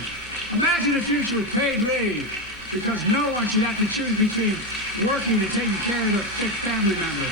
Imagine a future with paid leave, because no one should have to choose between working and taking care of their sick family member.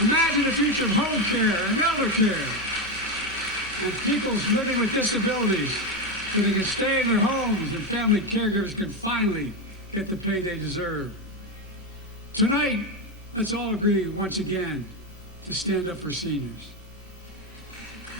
Imagine a future of home care and elder care, and people living with disabilities so they can stay in their homes and family caregivers can finally get the pay they deserve. Tonight, let's all agree once again to stand up for seniors.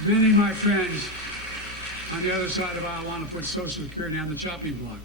Many of my friends on the other side of the aisle want to put Social Security on the chopping block.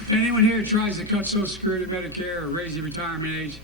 If anyone here tries to cut Social Security, Medicare, or raise the retirement age,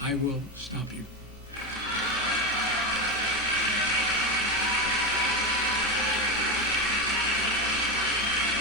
I will stop you.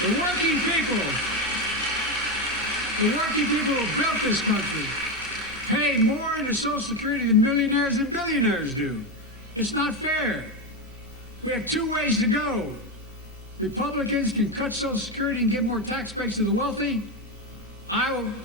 The working people who built this country pay more into Social Security than millionaires and billionaires do. It's not fair. We have two ways to go. Republicans can cut Social Security and give more tax breaks to the wealthy.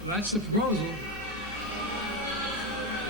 That's the proposal.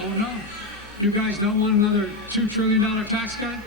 Oh no. You guys don't want another $2 trillion tax cut?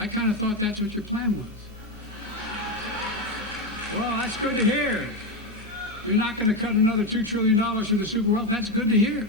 I kind of thought that's what your plan was. Well, that's good to hear. You're not going to cut another $2 trillion for the super wealth. That's good to hear.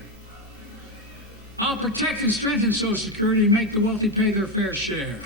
I'll protect and strengthen Social Security and make the wealthy pay their fair share.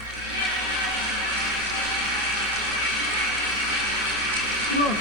Look,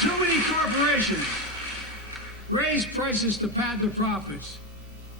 too many corporations raise prices to pad their profits,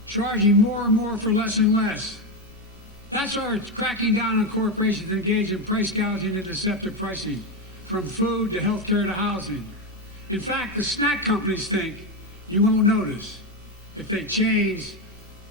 charging more and more for less and less. That's why we're cracking down on corporations that engage in price gouging and deceptive pricing, from food to healthcare to housing. In fact, the snack companies think you won't notice if they change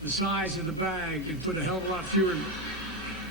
the size of the bag and put a hell of a lot fewer,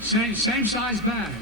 same size bag,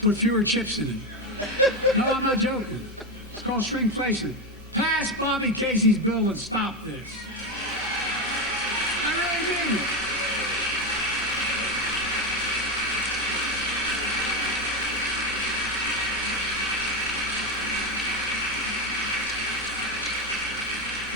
put fewer chips in it. No, I'm not joking. It's called shrinkflation. Pass Bobby Casey's bill and stop this. I really mean it.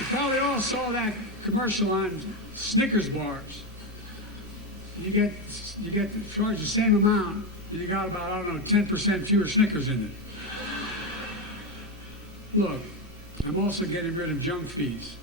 You probably all saw that commercial on Snickers bars. You get charged the same amount, and you got about, I don't know, 10% fewer Snickers in it. Look, I'm also getting rid of junk fees.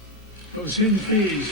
Those hidden fees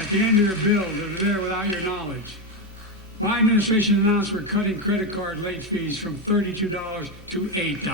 at the end of your bill that are there without your knowledge. My administration announced we're cutting credit card late fees from $32 to $8.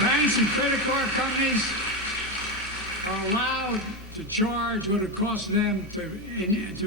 Banks and credit card companies are allowed to charge what it costs them to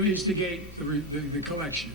instigate the collection.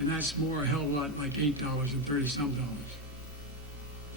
And that's more a hell of a lot like $8 and 30-some dollars.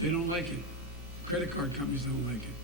They don't like it. Credit card companies don't like it.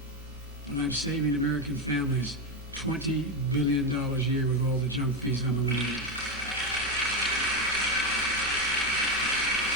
But I'm saving American families $20 billion a year with all the junk fees I'm eliminating.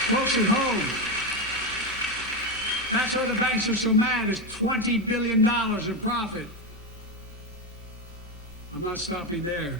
Folks at home, that's why the banks are so mad. It's $20 billion in profit. I'm not stopping there.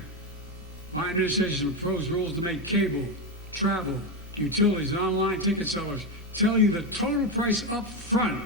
My administration has proposed rules to make cable, travel, utilities, and online ticket sellers tell you the total price up front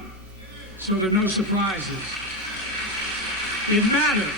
so there are no surprises. It matters.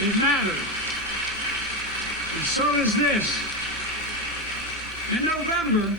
It matters. And so does this. In November,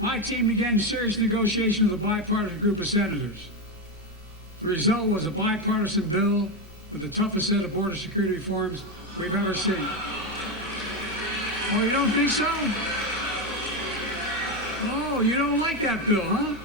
my team began serious negotiations with a bipartisan group of senators. The result was a bipartisan bill with the toughest set of border security reforms we've ever seen. Oh, you don't think so? Oh, you don't like that bill, huh?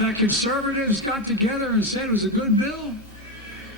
That conservatives got together and said it was a good bill?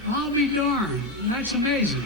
I'll be darned. That's amazing.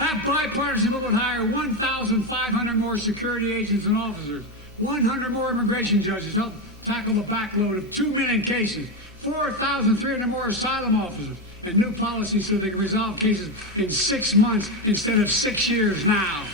That bipartisan bill would hire 1,500 more security agents and officers, 100 more immigration judges to help tackle the backload of 2 million cases, 4,300 more asylum officers, and new policies so they can resolve cases in 6 months instead of 6 years now.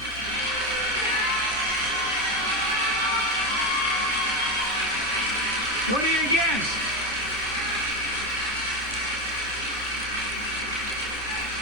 What are you against?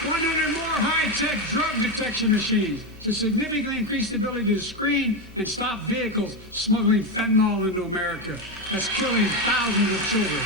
100 more high-tech drug detection machines to significantly increase the ability to screen and stop vehicles smuggling fentanyl into America. That's killing thousands of children.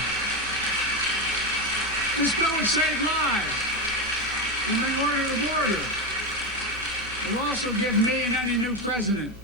This bill would save lives and bring order to the border. It will also give me and any new president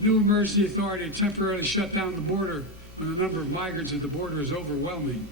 new emergency authority to temporarily shut down the border when the number of migrants at the border is overwhelming.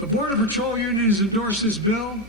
The Border Patrol Union has endorsed this bill.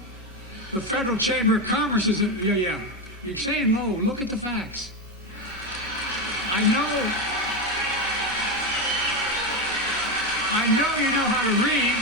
The Federal Chamber of Commerce is, yeah. You're saying low. Look at the facts. I know you know how to read.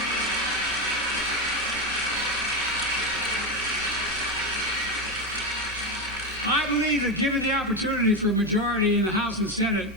I believe that given the opportunity for a majority in the House and Senate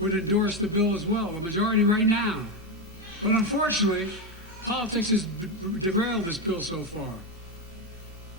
would endorse the bill as well, a majority right now. But unfortunately, politics has derailed this bill so far.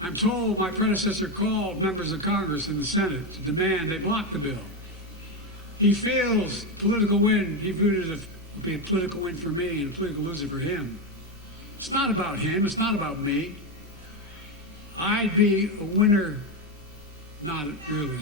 I'm told my predecessor called members of Congress and the Senate to demand they block the bill. He feels political win, he viewed it as a political win for me and a political loser for him. It's not about him, it's not about me. I'd be a winner, not really.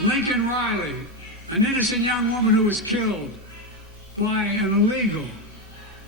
Lincoln Riley, an innocent young woman who was killed by an illegal.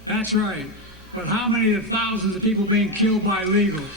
That's right. But how many of the thousands of people being killed by illegals?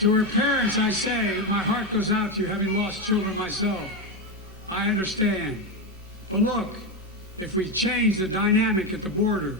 To her parents, I say, my heart goes out to you, having lost children myself. I understand. But look, if we change the dynamic at the border,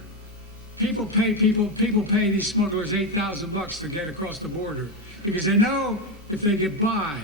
people pay these smugglers $8,000 to get across the border because they know if they get by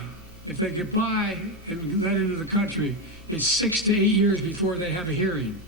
and let into the country, it's 6 to 8 years before they have a hearing.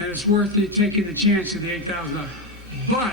And it's worth it taking the chance of the $8,000. But,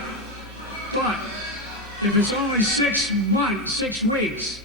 if it's only 6 weeks,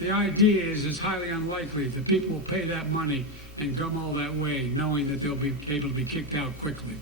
the idea is it's highly unlikely that people will pay that money and come all that way, knowing that they'll be able to be kicked out quickly.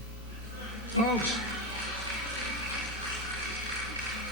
Folks,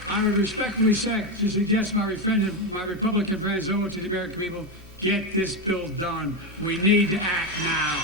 I would respectfully suggest my Republican friends owe it to the American people, get this bill done. We need to act now.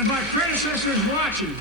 if my predecessor is watching,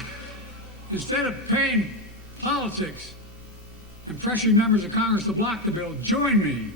instead of paying politics and pressuring members of Congress to block the bill, join me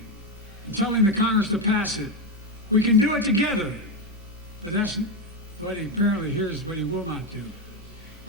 in telling the Congress to pass it. We can do it together. But that's what he apparently here's what he will not do.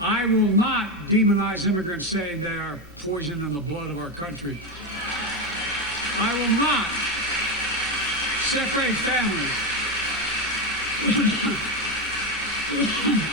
I will not demonize immigrants saying they are poison in the blood of our country. I will not separate families.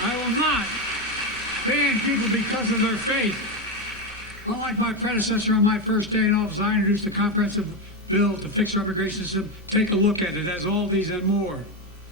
I will not ban people because of their faith. Unlike my predecessor on my first day in office, I introduced a comprehensive bill to fix our immigration system. Take a look at it. It has all these and more.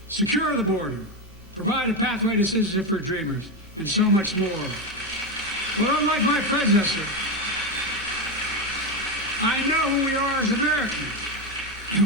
Secure the border. Provide a pathway to citizenship for dreamers. And so much more. But unlike my predecessor, I know who we are as Americans.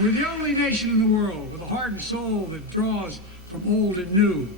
We're the only nation in the world with a heart and soul that draws from old and new.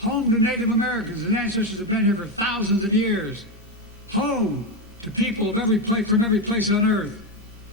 Home to Native Americans and ancestors have been here for thousands of years. Home to people of every place, from every place on earth.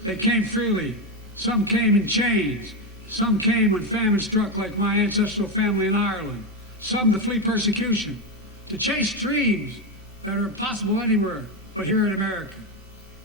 They came freely. Some came in chains. Some came when famine struck, like my ancestral family in Ireland. Some to flee persecution, to chase dreams that are impossible anywhere but here in America.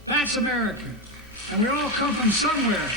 That's America. And we all come from somewhere,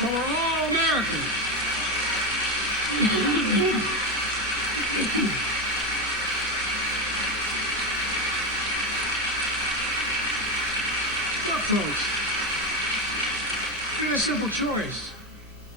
but we're all Americans. Look, folks, we have a simple choice.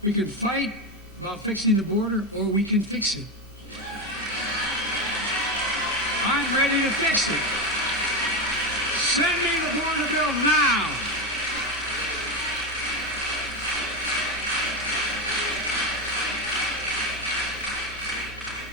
We can fight about fixing the border, or we can fix it. I'm ready to fix it. Send me the border bill now.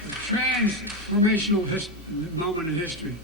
A transformational moment in history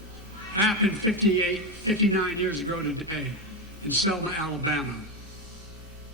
happened 59 years ago today in Selma, Alabama.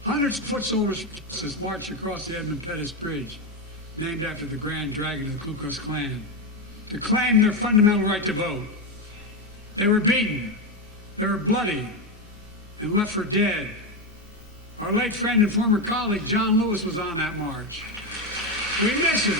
Hundreds of foot soldiers marched across the Edmund Pettus Bridge, named after the Grand Dragon of the Ku Klux Klan, to claim their fundamental right to vote. They were beaten, they were bloody, and left for dead. Our late friend and former colleague, John Lewis, was on that march. We miss him.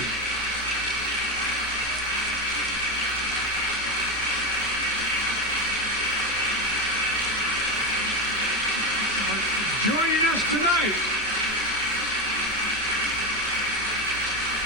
Joining us tonight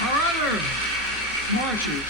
are other marchers,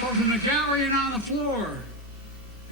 both in the gallery and on the floor,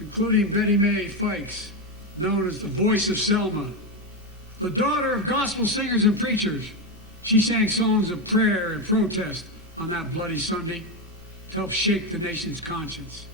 including Betty Mae Fikes, known as the voice of Selma, the daughter of gospel singers and preachers. She sang songs of prayer and protest on that bloody Sunday to help shake the nation's conscience.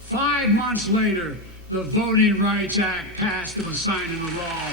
5 months later, the Voting Rights Act passed and was signed into law.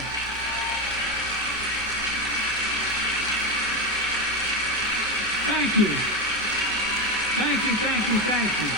Thank you. Thank you, thank you, thank you.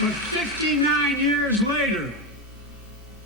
But 59 years later,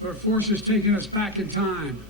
our forces taking us back in time.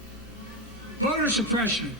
Voter suppression,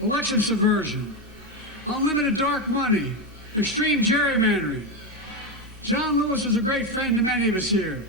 election subversion, unlimited dark money, extreme gerrymandering. John Lewis is a great friend to many of us here.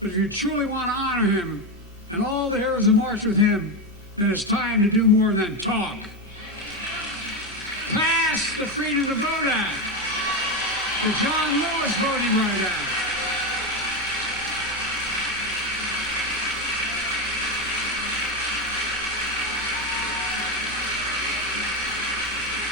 But if you truly want to honor him and all the heroes who marched with him, then it's time to do more than talk. Pass the Freedom to Vote Act, the John Lewis Voting Rights Act.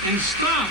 And stop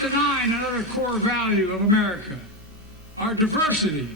denying another core value of America, our diversity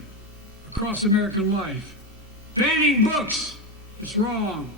across American life. Banning books, it's wrong.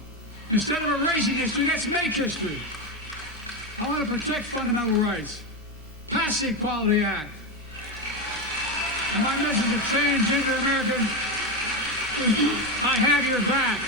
Instead of erasing history, let's make history. I want to protect fundamental rights. Pass the Equality Act. And my message to transgender Americans, I have your back.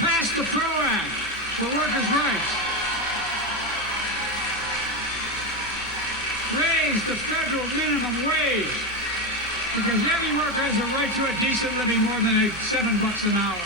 Pass the PRO Act for workers' rights. Raise the federal minimum wage, because every worker has a right to a decent living, more than $7 an hour.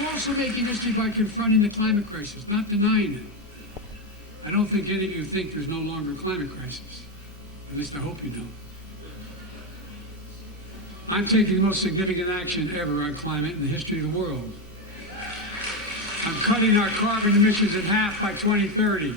We're also making history by confronting the climate crisis, not denying it. I don't think any of you think there's no longer a climate crisis. At least I hope you don't. I'm taking the most significant action ever on climate in the history of the world. I'm cutting our carbon emissions in half by 2030,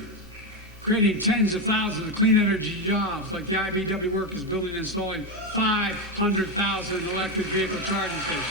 creating tens of thousands of clean energy jobs like the IBEW work is building and installing 500,000 electric vehicle charging stations.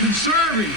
Conserving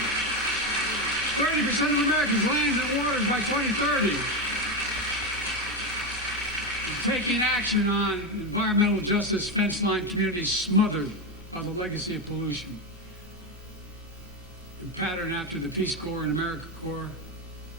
30% of America's lands and waters by 2030. And taking action on environmental justice, fence line communities smothered by the legacy of pollution. In pattern after the Peace Corps and AmeriCorps,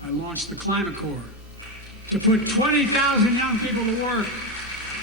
I launched the Climate Corps to put 20,000 young people to work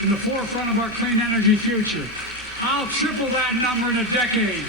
in the forefront of our clean energy future. I'll triple that number in a decade.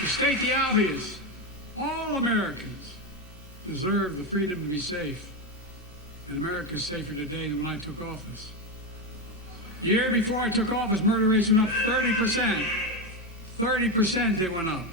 To state the obvious, all Americans deserve the freedom to be safe. And America is safer today than when I took office. The year before I took office, murder rates went up 30%. 30% they went up.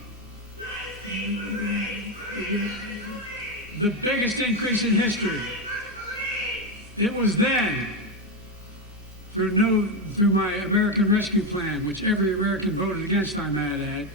The biggest increase in history. It was then, through my American Rescue Plan, which every American voted against, I might add,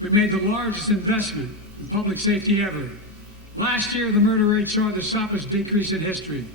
we made the largest investment in public safety ever. Last year, the murder rate saw the sharpest decrease in history.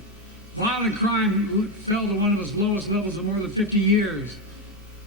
Violent crime fell to one of its lowest levels in more than 50 years.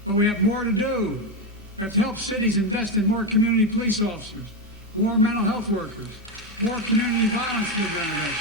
But we have more to do. We have to help cities invest in more community police officers, more mental health workers, more community violence intervention.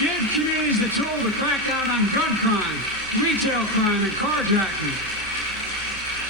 Give communities the tool to crack down on gun crime, retail crime, and carjacking.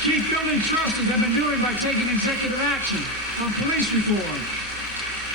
Keep building trust as I've been doing by taking executive action on police reform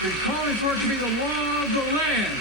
and calling for it to be the law of the land.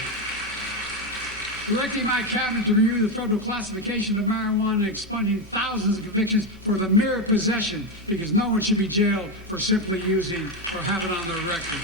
Directing my cabinet to review the federal classification of marijuana and expunging thousands of convictions for the mere possession, because no one should be jailed for simply using or have it on their record.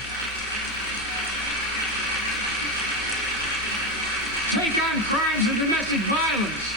Take on crimes of domestic violence.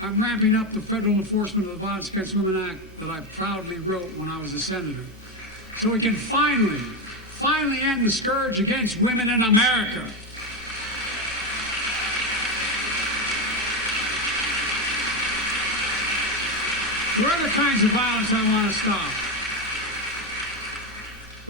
I'm ramping up the Federal Enforcement of the Violence Against Women Act that I proudly wrote when I was a senator, so we can finally end the scourge against women in America. There are other kinds of violence I want to stop.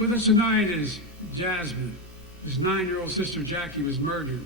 With us tonight is Jasmine, whose 9-year-old sister Jackie was murdered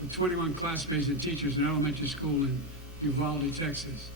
with 21 classmates and teachers in elementary school in Uvalde, Texas.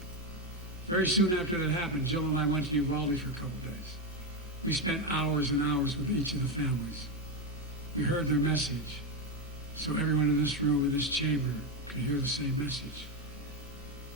Very soon after that happened, Jill and I went to Uvalde for a couple days. We spent hours and hours with each of the families. We heard their message, so everyone in this room, in this chamber, could hear the same message.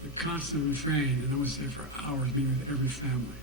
The constant refrain, and I was there for hours meeting with every family.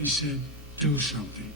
They said, do something.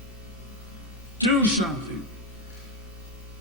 Do something.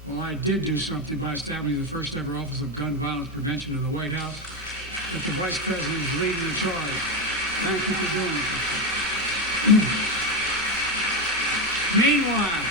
Well, I did do something by establishing the first ever Office of Gun Violence Prevention in the White House, that the Vice President is leading the charge. Thank you for doing it. Meanwhile,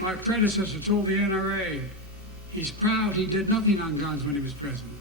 my predecessor told the NRA he's proud he did nothing on guns when he was president.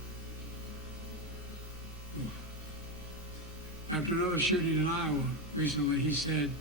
After another shooting in Iowa recently, he said,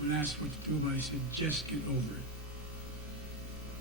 when asked what to do about it, he said, just get over it.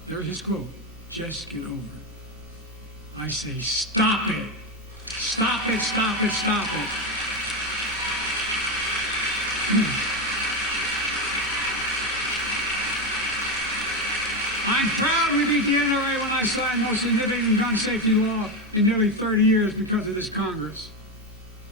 There's his quote, just get over it. I say, stop it. Stop it, stop it, stop it. I'm proud we beat the NRA when I signed the most significant gun safety law in nearly 30 years because of this Congress.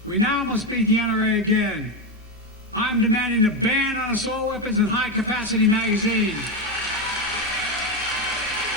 We now must beat the NRA again. I'm demanding a ban on assault weapons and high-capacity magazines.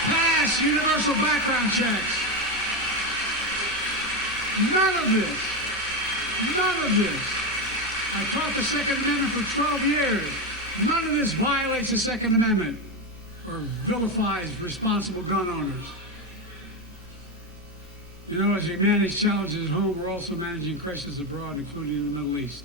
Pass universal background checks. None of this. I taught the Second Amendment for 12 years. None of this violates the Second Amendment or vilifies responsible gun owners. You know, as we manage challenges at home, we're also managing crises abroad, including in the Middle East.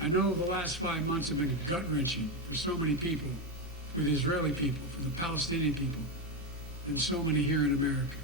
I know the last 5 months have been gut-wrenching for so many people, for the Israeli people, for the Palestinian people, and so many here in America.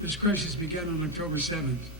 This crisis began on October 7th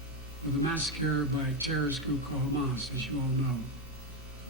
with a massacre by a terrorist group called Hamas, as you all know.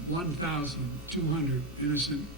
1,200 innocent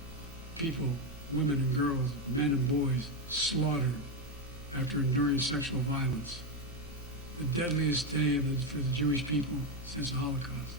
people, women and girls, men and boys, slaughtered after enduring sexual violence. The deadliest day for the Jewish people since the Holocaust.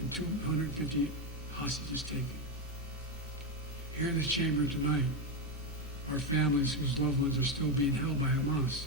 And 250 hostages taken. Here in this chamber tonight are families whose loved ones are still being held by Hamas.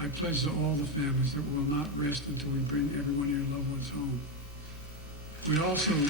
I pledge to all the families that we will not rest until we bring every one of your loved ones home. We also we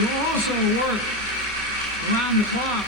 will also work around the clock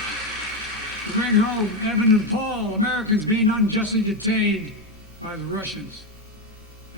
to bring home Evan and Paul, Americans being unjustly detained by the Russians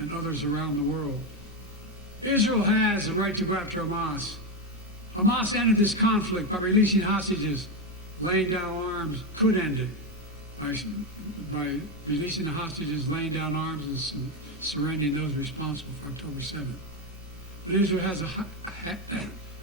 and others around the world. Israel has the right to go after Hamas. Hamas ended this conflict by releasing hostages, laying down arms, could end it by releasing the hostages, laying down arms, and surrendering those responsible for October 7th. But Israel has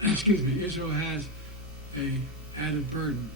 Israel has a added burden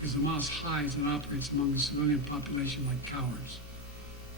because Hamas hides and operates among the civilian population like cowards,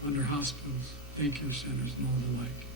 under hospitals, daycare centers, and all the like.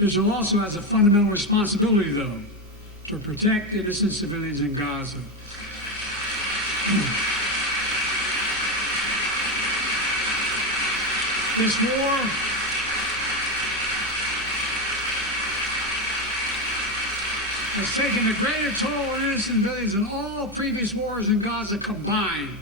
Israel also has a fundamental responsibility, though, to protect innocent civilians in Gaza. This war has taken a greater toll on innocent civilians than all previous wars in Gaza combined.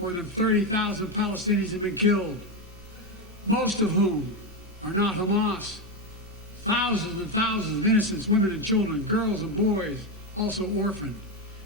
More than 30,000 Palestinians have been killed, most of whom are not Hamas. Thousands and thousands of innocents, women and children, girls and boys, also orphaned.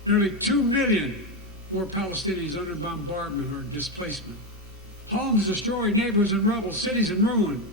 Nearly 2 million more Palestinians under bombardment or displacement. Homes destroyed, neighborhoods in rubble, cities in ruin.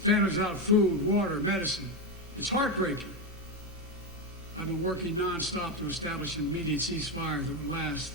Families without food, water, medicine. It's heartbreaking. I've been working nonstop to establish an immediate ceasefire that would last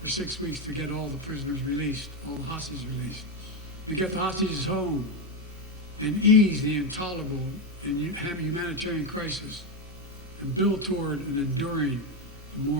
for 6 weeks to get all the prisoners released, all the hostages released, to get the hostages home and ease the intolerable and humanitarian crisis and build toward an enduring,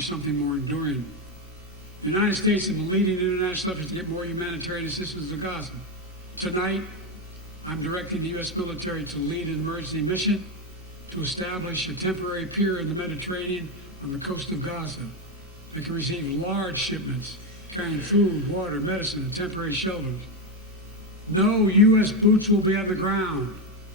something more enduring. The United States has been leading international efforts to get more humanitarian assistance to Gaza. Tonight, I'm directing the U.S. military to lead an emergency mission to establish a temporary pier in the Mediterranean on the coast of Gaza that can receive large shipments carrying food, water, medicine, and temporary shelters. No U.S. boots will be on the ground.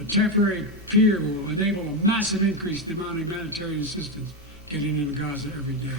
A temporary pier will enable a massive increase in the amount of humanitarian assistance getting into Gaza every day.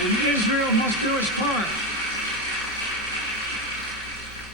And Israel must do its part.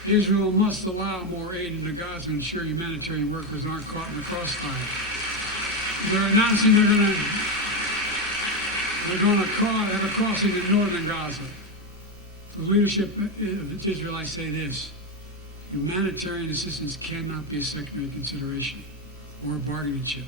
Israel must allow more aid into Gaza to ensure humanitarian workers aren't caught in the crossfire. They're announcing they're going to have a crossing in northern Gaza. For the leadership of Israel, I say this: humanitarian assistance cannot be a secondary consideration or a bargaining chip.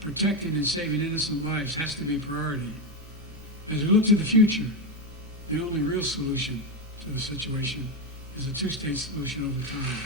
Protecting and saving innocent lives has to be a priority. As we look to the future, the only real solution to the situation is a two-state solution over time.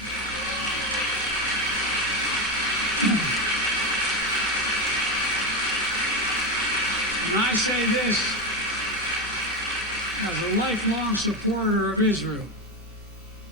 And I say this as a lifelong supporter of Israel.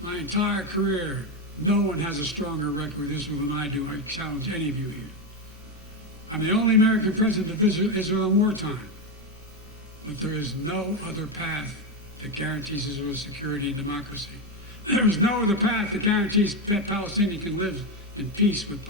My entire career, no one has a stronger record with Israel than I do. I challenge any of you here. I'm the only American president of Israel in wartime. But there is no other path that guarantees Israel's security and democracy. There is no other path that guarantees that Palestinians can live in peace with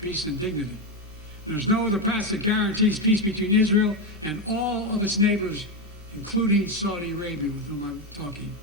peace and dignity. There's no other path that guarantees peace between Israel and all of its neighbors, including Saudi Arabia, with whom I'm talking.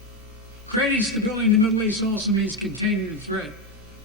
Creating stability in the Middle East also means containing the threat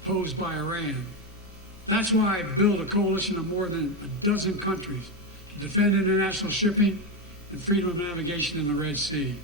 posed by Iran. That's why I built a coalition of more than a dozen countries to defend international shipping and freedom of navigation in the Red Sea.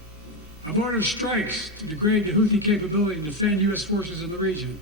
I've ordered strikes to degrade the Houthi capability and defend U.S. forces in the region.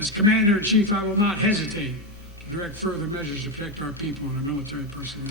As Commander-in-Chief, I will not hesitate to direct further measures to protect our people and our military personnel.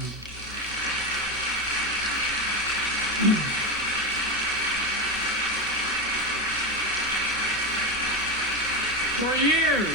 For years,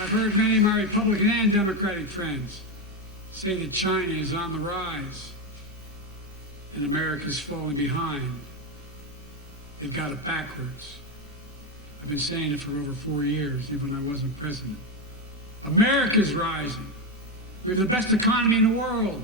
I've heard many of my Republican and Democratic friends say that China is on the rise and America's falling behind. They've got it backwards. I've been saying it for over 4 years, even when I wasn't president. America's rising. We have the best economy in the world.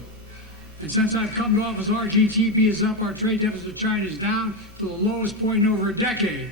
And since I've come to office, our GDP is up, our trade deficit with China is down to the lowest point in over a decade.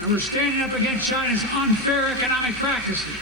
And we're standing up against China's unfair economic practices.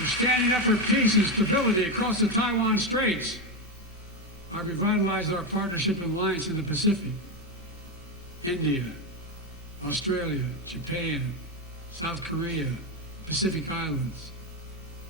We're standing up for peace and stability across the Taiwan Straits. I've revitalized our partnership and alliance in the Pacific. India, Australia, Japan, South Korea, Pacific Islands.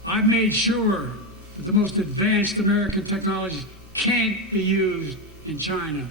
I've made sure that the most advanced American technologies can't be used in China,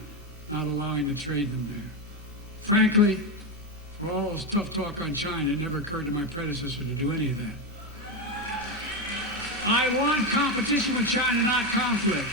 not allowing to trade them there. Frankly, for all this tough talk on China, it never occurred to my predecessor to do any of that. I want competition with China, not conflict.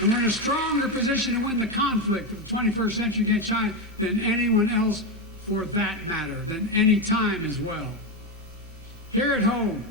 And we're in a stronger position to win the conflict of the 21st century against China than anyone else, for that matter, than any time as well. Here at home,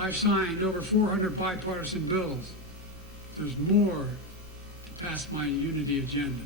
I've signed over 400 bipartisan bills. There's more to pass my unity agenda.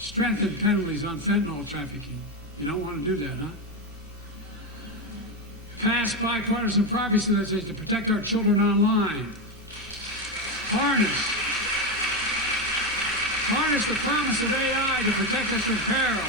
Strengthen penalties on fentanyl trafficking. You don't want to do that, huh? Pass bipartisan privacy legislation to protect our children online. Harness the promise of AI to protect us from peril.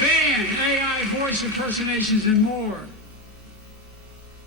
Ban AI voice impersonations and more.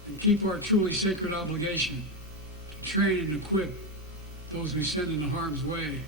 And keep our truly sacred obligation to train and equip those we send into harm's way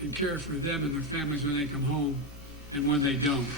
and care for them and their families when they come home and when they don't.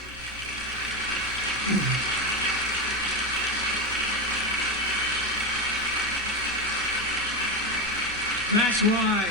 That's why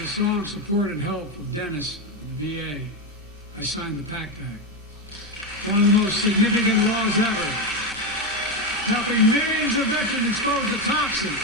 the song Support and Help of Dennis of the VA, I signed the PACT Act. One of the most significant laws ever, helping millions of veterans exposed to toxins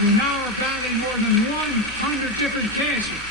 who now are battling more than 100 different cancers.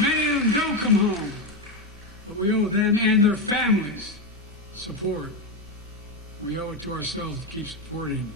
Many of them don't come home, but we owe them and their families support. We owe it to ourselves to keep supporting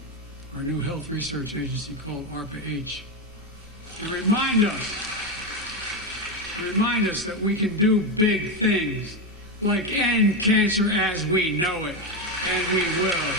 our new health research agency called ARPA-H. And remind us that we can do big things, like end cancer as we know it, and we will.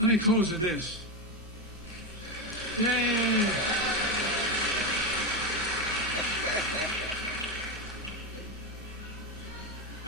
Let me close with this. Yay!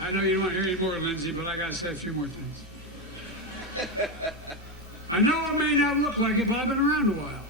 I know you don't want to hear any more, Lindsay, but I got to say a few more things. I know it may not look like it, but I've been around a while.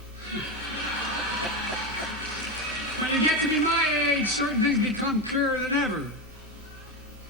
When you get to be my age, certain things become clearer than ever.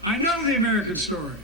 I know the American story.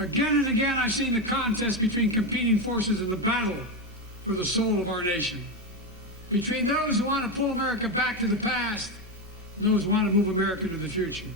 Again and again, I've seen the contest between competing forces in the battle for the soul of our nation. Between those who want to pull America back to the past and those who want to move America to the future.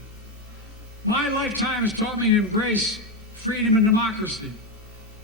My lifetime has taught me to embrace freedom and democracy,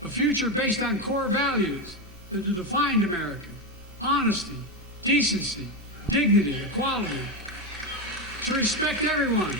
a future based on core values that have defined America: honesty, decency, dignity, equality, to respect everyone,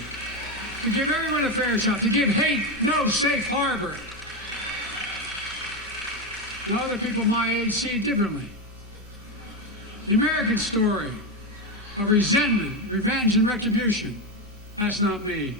to give everyone a fair shot, to give hate no safe harbor. Now, other people my age see it differently. The American story of resentment, revenge, and retribution, that's not me.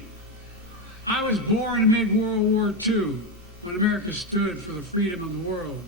I was born amid World War II, when America stood for the freedom of the world.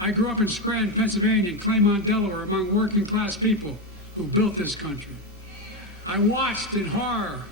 I grew up in Scranton, Pennsylvania, and Claymont, Delaware, among working class people who built this country. I watched in horror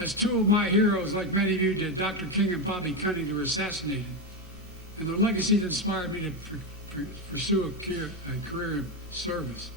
as two of my heroes, like many of you did, Dr. King and Bobby Cunningham, were assassinated. And their legacies inspired me to pursue a career of service.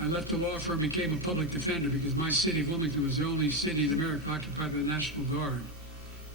I left the law firm and became a public defender because my city of Wilmington was the only city in America occupied by the National Guard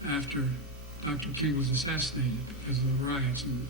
after Dr. King was assassinated because of the riots. And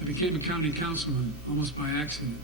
I became a county councilman almost by accident.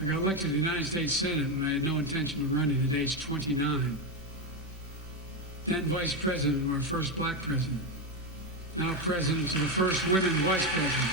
I got elected to the United States Senate when I had no intention of running at age 29. Then vice president of our first black president. Now president to the first women vice president.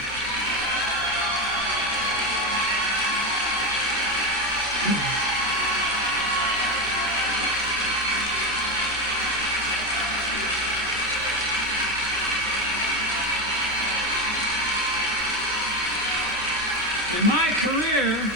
In my career,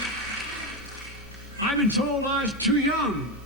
I've been told I was too young.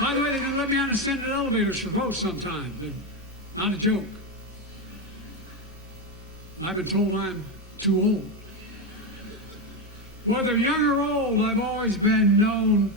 By the way, they didn't let me on the Senate elevators for votes sometimes. Not a joke. And I've been told I'm too old. Whether young or old, I've always known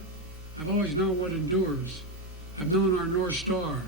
what endures. I've known our North Star.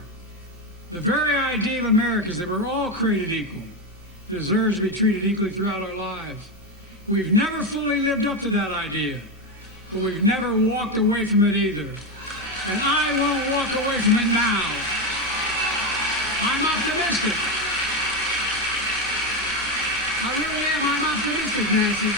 The very idea of America is that we're all created equal. It deserves to be treated equally throughout our lives. We've never fully lived up to that idea, but we've never walked away from it either. And I won't walk away from it now. I'm optimistic. I really am. I'm optimistic, Nancy.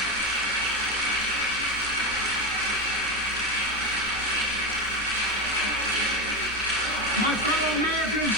My fellow Americans,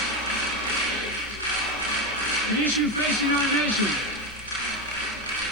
the issue facing our nation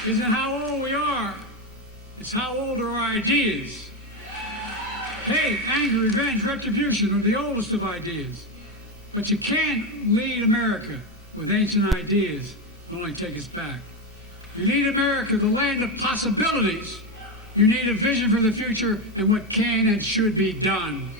isn't how old we are, it's how old are our ideas. Hate, anger, revenge, retribution are the oldest of ideas. But you can't lead America with ancient ideas. It'll only take us back. You lead America, the land of possibilities. You need a vision for the future and what can and should be done.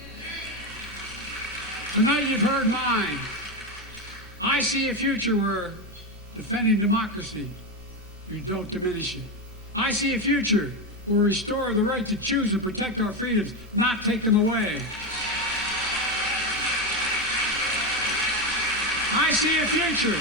Tonight you've heard mine. I see a future where defending democracy, you don't diminish it. I see a future where we restore the right to choose and protect our freedoms, not take them away. I see a future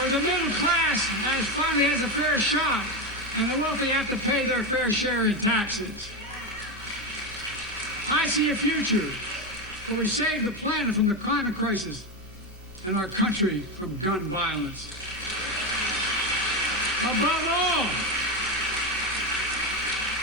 where the middle class finally has a fair shot and the wealthy have to pay their fair share in taxes. I see a future where we save the planet from the climate crisis and our country from gun violence. Above all,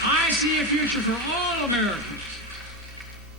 I see a future for all Americans.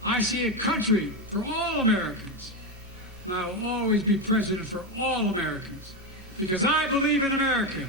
I see a country for all Americans. And I will always be president for all Americans because I believe in America.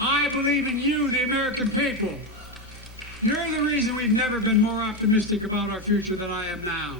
I believe in you, the American people. You're the reason we've never been more optimistic about our future than I am now.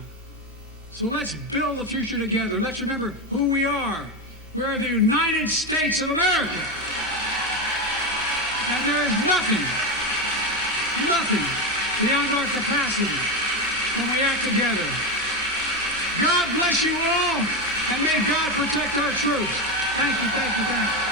So let's build the future together. Let's remember who we are. We are the United States of America. And there is nothing beyond our capacity when we act together. God bless you all, and may God protect our troops. Thank you, thank you, thank you.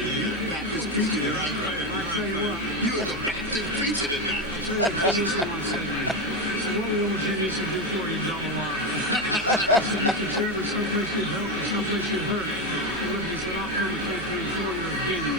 You Baptist preacher tonight. I tell you what. You are the Baptist preacher tonight. I'll tell you what Jimmy once said to me. He said, what would old Jimmy used to do for you, double R? He said, Mr. Chairman, someplace you'd help and someplace you'd hurt. He looked at me and said, I'll come to campaign for you again. You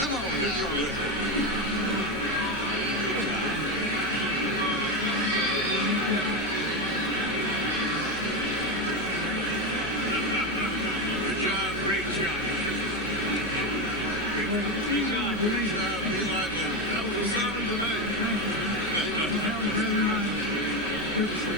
Come on, let's go. Good job, great job. Great job. That was a sermon tonight. Great job.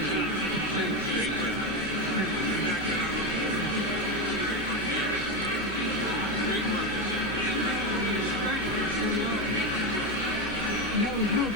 No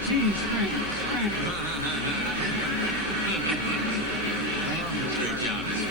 teams, Frank. Great job, Mr.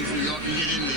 So y'all can get in there.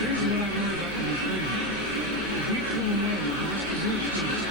Here's what I worry about with the thing. If we pull away, the rest of the world's going to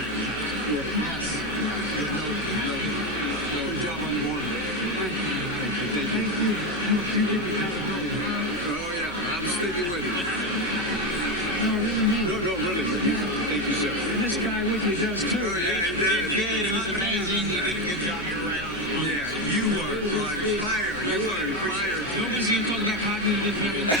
This guy with you does too. Oh, yeah, he did. Good. It was amazing. You did a good job. You're right on. Yeah, you were on fire. You were on fire. Nobody's going to talk about cognitive development.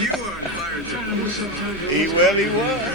You were on fire, too. He was.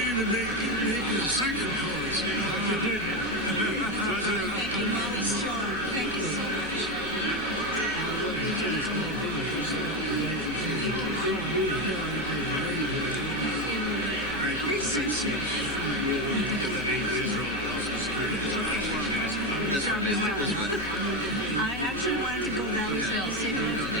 I actually wanted to go down this hill, say hello to the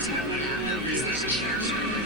camera. These chairs are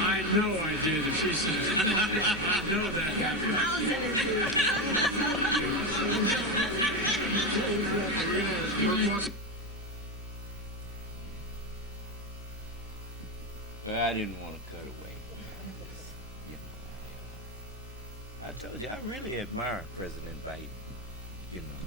I know I did if she said it. I know that happened. But I didn't want to cut away. You know, I told you I really admire President Biden. You know,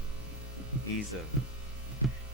he's a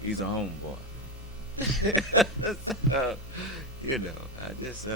homeboy. So, you know, I just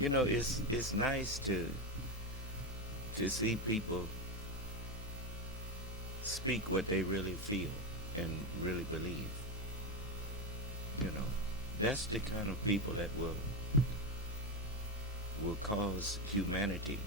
you know, it's nice to see people speak what they really feel and really believe. You know, that's the kind of people that will cause humanity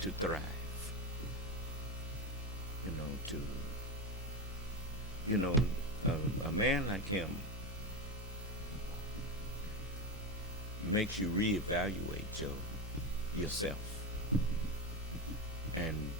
to thrive. A man like him makes you reevaluate yourself and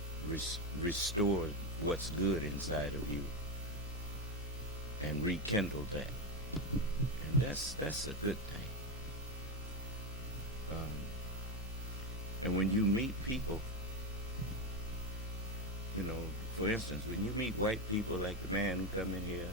restore what's good inside of you and rekindle that. And that's a good thing. And when you meet people, you know, for instance, when you meet white people like the man who come in here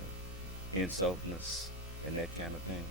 insulting us and that kind of thing,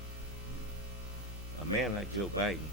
a man like Joe Biden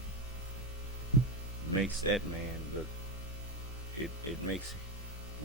makes that man look, it makes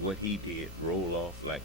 what he did roll off like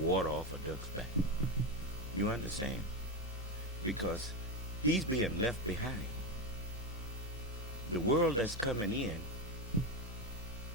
water off a duck's back. You understand? Because he's being left behind. The world that's coming in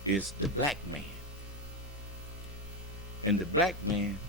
is the black man. And the black man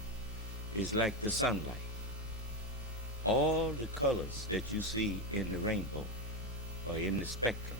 is like the sunlight. All the colors that you see in the rainbow or in the spectrum,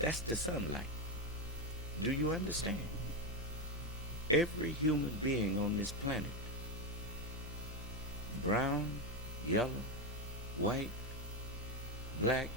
that's the sunlight. Do you understand? Every human being on this planet, brown, yellow, white, black,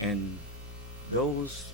and those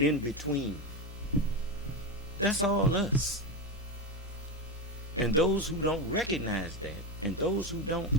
in between, that's all us. And those who don't recognize that, and those who don't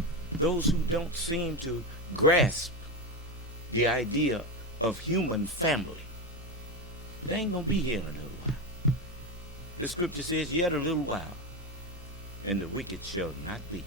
seem to grasp the idea of human family, they ain't gonna be here in a little while. The scripture says, yet a little while, and the wicked shall not be.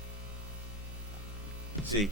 See,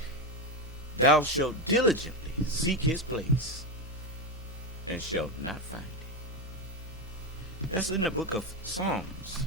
thou shalt diligently seek his place, and shalt not find it. That's in the book of Psalms.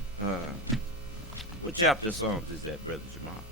What chapter of Psalms is that, Brother Jamal?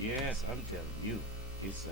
Yes, I'm telling you, it's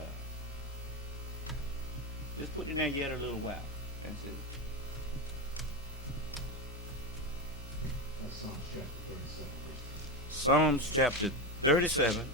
just put in there yet a little while. That's it. That's Psalms chapter 37. Psalms chapter 37.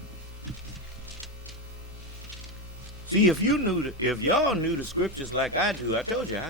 See, if y'all knew the scriptures like I do, I told you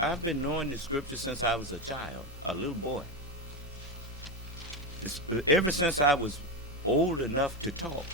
I've been knowing the scriptures since I was a child, a little boy. Ever since I was old enough to talk,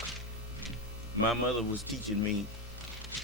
my mother was teaching me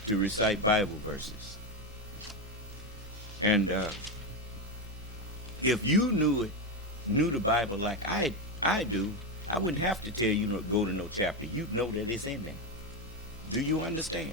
to recite Bible verses. And if you knew the Bible like I do, I wouldn't have to tell you to go to no chapter. You'd know that it's in there. Do you understand?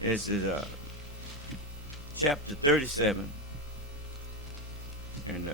This is chapter 37, and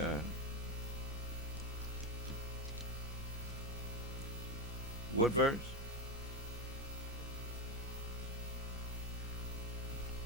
what verse?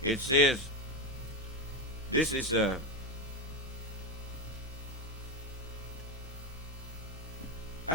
It says, this is I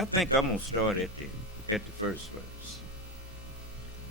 think I'm going to start at the first verse.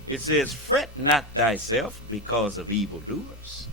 It says, fret not thyself because of evildoers.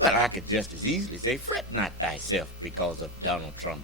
Well, I could just as easily say, fret not thyself because of Donald Trump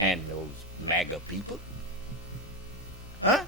and those MAGA people. Huh?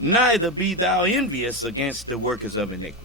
Neither be thou envious against the workers of iniquity.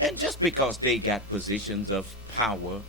And just because they got positions of power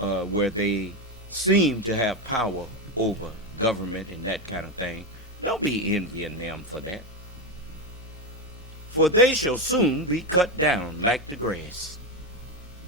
where they seem to have power over government and that kind of thing, don't be envying them for that. For they shall soon be cut down like the grass.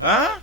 Huh?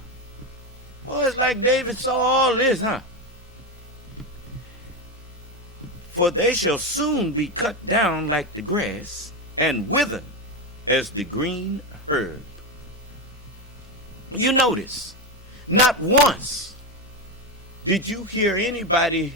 Well, it's like David saw all this, huh? For they shall soon be cut down like the grass and wither as the green herb. You notice, not once did you hear anybody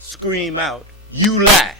scream out, "You lie."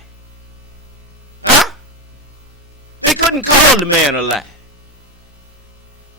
Huh? They couldn't call the man a lie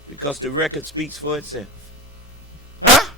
because the record speaks for itself. Huh?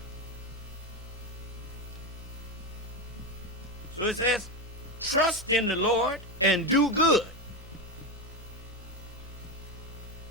So it says, trust in the Lord and do good.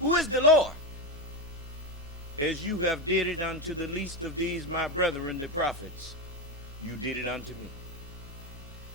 Who is the Lord? As you have did it unto the least of these my brethren, the prophets, you did it unto me.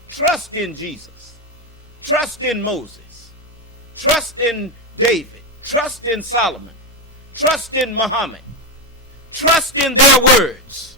Trust in Jesus. Trust in Moses. Trust in David. Trust in Solomon. Trust in Muhammad. Trust in their words.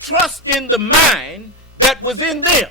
Trust in the mind that was in them.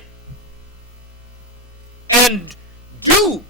And do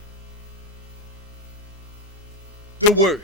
the word.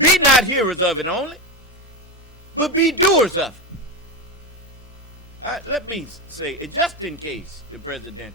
Be not hearers of it only, but be doers of it. Let me say, just in case the president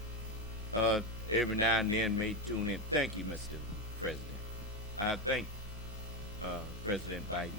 every now and then may tune in. Thank you, Mr. President. I thank President Biden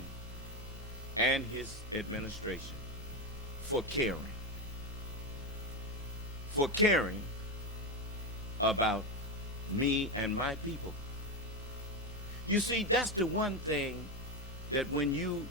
and his administration for caring about me and my people. You see, that's the one thing that when you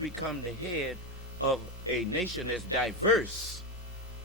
become the head of a nation as diverse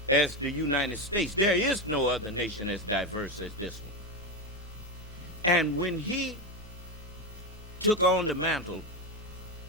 as the United States, there is no other nation as diverse as this one. And when he took on the mantle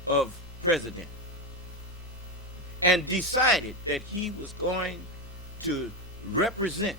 of president and decided that he was going to represent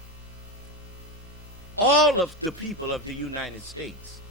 all of the people of the United States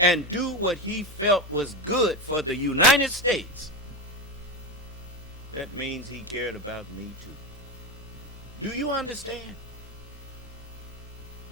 and do what he felt was good for the United States, that means he cared about me too. Do you understand?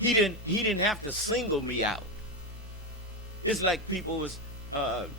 He didn't have to single me out. It's like people was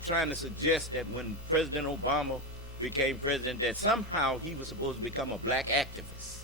trying to suggest that when President Obama became president, that somehow he was supposed to become a black activist.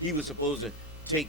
He was supposed to take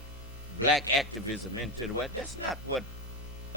black activism into the West. That's not what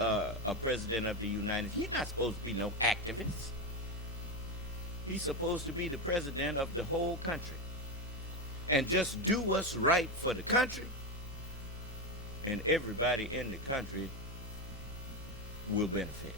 a president of the United States, he's not supposed to be no activist. He's supposed to be the president of the whole country and just do what's right for the country, and everybody in the country will benefit.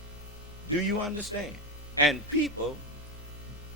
Do you understand? And people,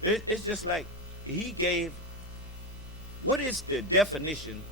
it's just like he gave, what is the definition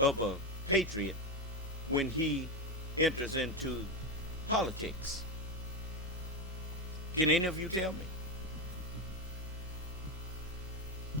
of a patriot when he enters into politics? Can any of you tell me?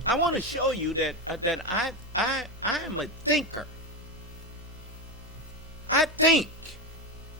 I want to show you that I am a thinker. I think.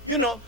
You know,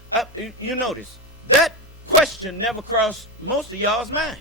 you notice that question never crossed most of y'all's minds.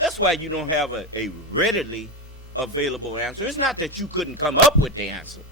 That's why you don't have a readily available answer. It's not that you couldn't come up with the answer,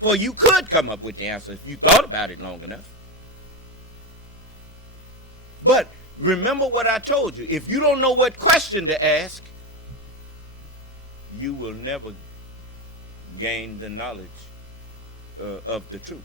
for you could come up with the answer if you thought about it long enough. But remember what I told you. If you don't know what question to ask, you will never gain the knowledge of the truth.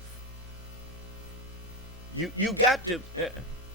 You got to,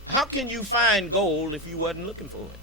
how can you find gold if you wasn't looking for it?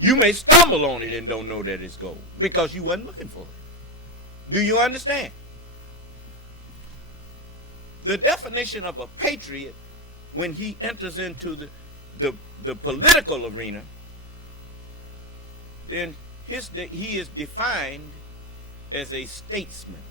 You may stumble on it and don't know that it's gold because you wasn't looking for it. Do you understand? The definition of a patriot, when he enters into the political arena, then he is defined as a statesman.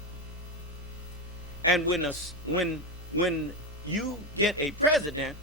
And when you get a president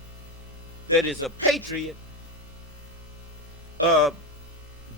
that is a patriot,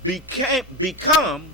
become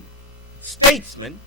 statesmen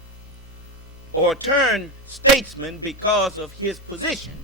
or turn statesman because of his position,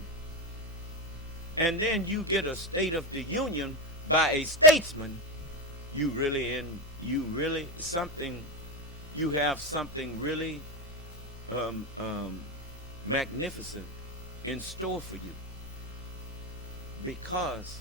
and then you get a State of the Union by a statesman, you have something really magnificent in store for you. Because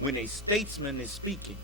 when a statesman is speaking,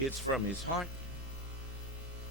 it's from his heart,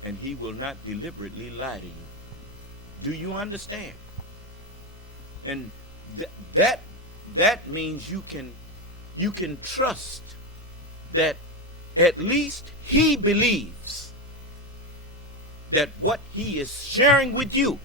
and he will not deliberately lie to you. Do you understand? And that means you can trust that at least he believes that what he is sharing with you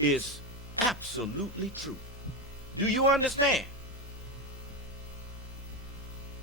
is absolutely true. Do you understand?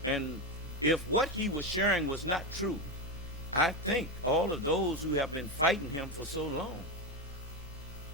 And if what he was sharing was not true, I think all of those who have been fighting him for so long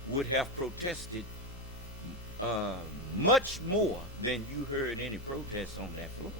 would have protested much more than you heard any protests on that floor.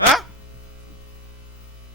Huh?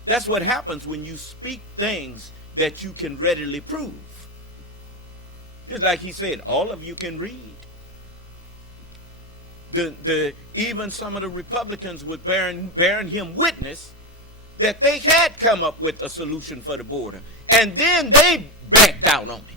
That's what happens when you speak things that you can readily prove. Just like he said, all of you can read. Even some of the Republicans were bearing him witness that they had come up with a solution for the border, and then they backed out on it.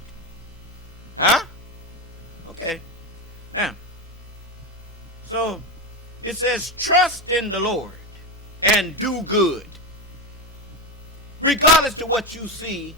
Huh? Okay. Now, so it says, trust in the Lord and do good. Regardless to what you see,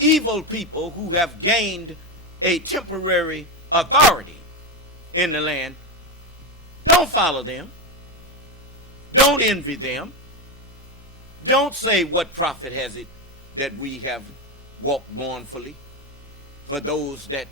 evil people who have gained a temporary authority in the land, don't follow them. Don't envy them. Don't say, what profit has it that we have walked mournfully for those that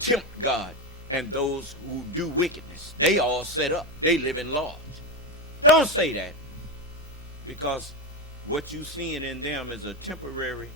tempt God and those who do wickedness. They all set up. They live in lodge. Don't say that, because what you're seeing in them is a temporary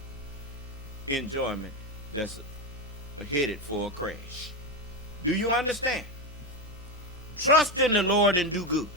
enjoyment that's headed for a crash. Do you understand? Trust in the Lord and do good.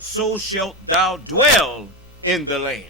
So shalt thou dwell in the land.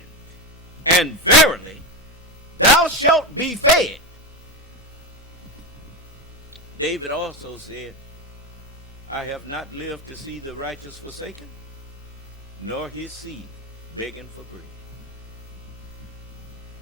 And verily, thou shalt be fed. David also said, I have not lived to see the righteous forsaken, nor his seed begging for bread.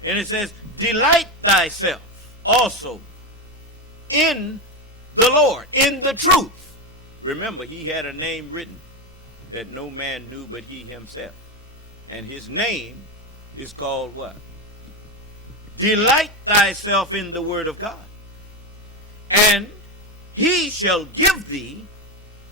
And it says, delight thyself also in the Lord, in the truth. Remember, he had a name written that no man knew but he himself. And his name is called what? Delight thyself in the word of God, and he shall give thee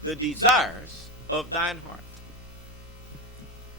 the desires of thine heart.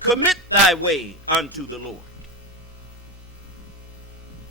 Commit thy way unto the Lord.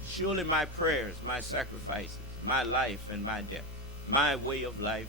Surely my prayers, my sacrifices, my life and my death, my way of life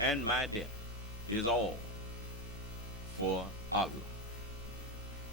and my death is all for Allah.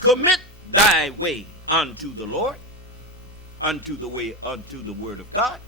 Commit thy way unto the Lord, unto the word of God.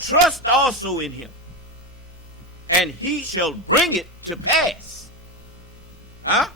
Trust also in him, and he shall bring it to pass. Huh?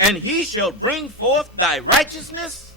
And he shall bring forth thy righteousness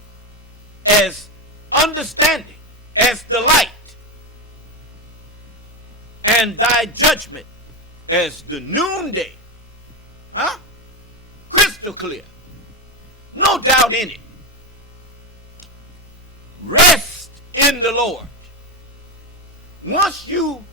as understanding, as the light, and thy judgment as the noonday. Huh? Crystal clear. No doubt in it. Rest in the Lord. Once you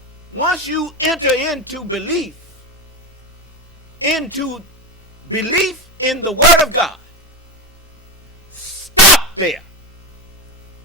enter into belief in the word of God, stop there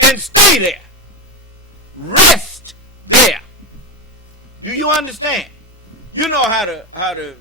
and stay there. Rest there. Do you understand? You know how to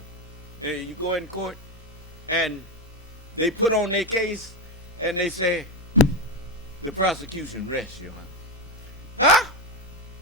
you go in court and they put on their case and they say, the prosecution rests, Your Honor. Huh?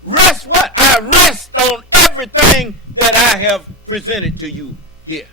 Rest what? I rest on everything that I have presented to you here.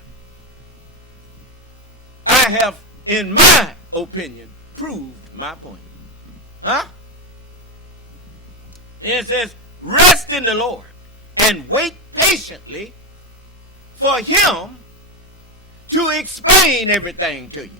I have, in my opinion, proved my point. Huh? And it says, rest in the Lord and wait patiently for him to explain everything to you.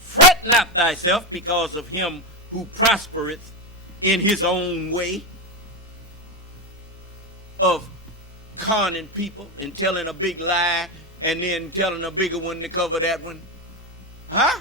Fret not thyself because of him who prospereth in his own way of conning people and telling a big lie and then telling a bigger one to cover that one. Huh?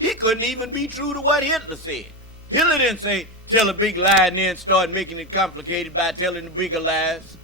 He couldn't even be true to what Hitler said. Hitler didn't say tell a big lie and then start making it complicated by telling the bigger lies.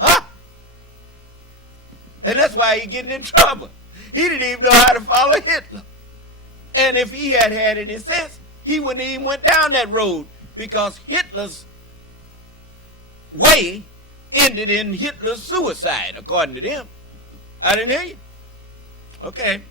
Huh? And that's why he's getting in trouble. He didn't even know how to follow Hitler. And if he had had any sense, he wouldn't even went down that road, because Hitler's way ended in Hitler's suicide, according to them. I didn't hear you. Okay.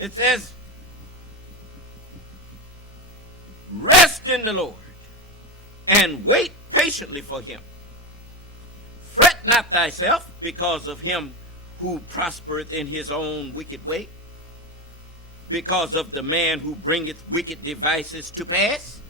It says, rest in the Lord and wait patiently for him. Fret not thyself because of him who prospereth in his own wicked way, because of the man who bringeth wicked devices to pass.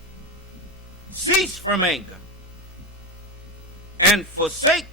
Cease from anger and forsake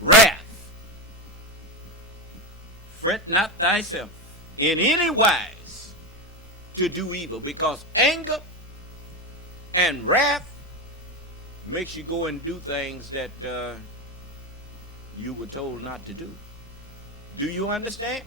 wrath. Fret not thyself in any wise to do evil, because anger and wrath makes you go and do things that you were told not to do. Do you understand?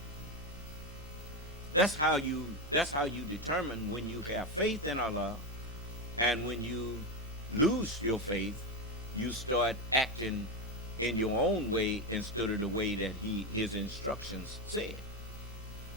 That's how you determine when you have faith in Allah, and when you lose your faith, you start acting in your own way instead of the way that his instructions said.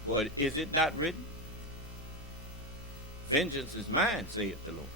But is it not written? Vengeance is mine, saith the Lord.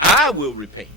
I will repay.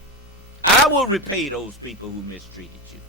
I will repay those people who mistreated you.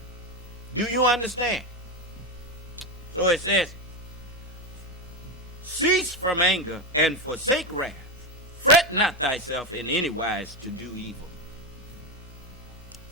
Do you understand? So it says, cease from anger and forsake wrath. Fret not thyself in any wise to do evil.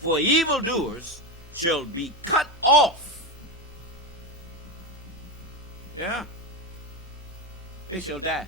For evildoers shall be cut off. Yeah. They shall die.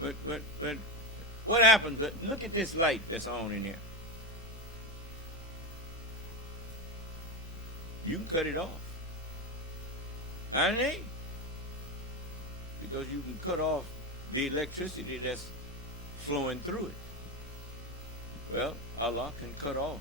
But what happens? Look at this light that's on in here. You can cut it off. I mean, because you can cut off the electricity that's flowing through it. Well, Allah can cut off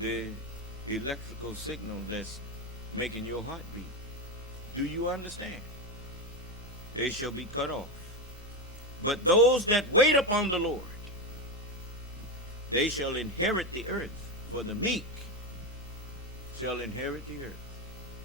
the electrical signal that's making your heart beat. Do you understand? They shall be cut off. But those that wait upon the Lord, they shall inherit the earth. For the meek shall inherit the earth.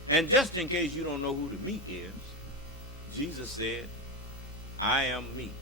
And just in case you don't know who the meek is, Jesus said, I am meek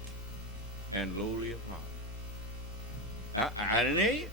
and lowly of heart. I didn't hear you.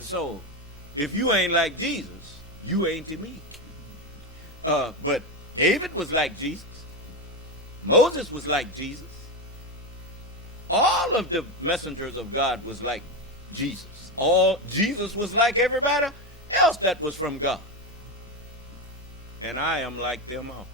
So, if you ain't like Jesus, you ain't the meek. But David was like Jesus. Moses was like Jesus. All of the messengers of God was like Jesus. Jesus was like everybody else that was from God. And I am like them all.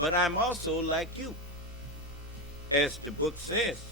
But I'm also like you. As the book says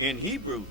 in Hebrews,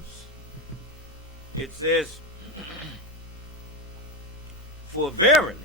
it says, for verily,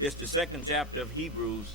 this is the second chapter of Hebrews,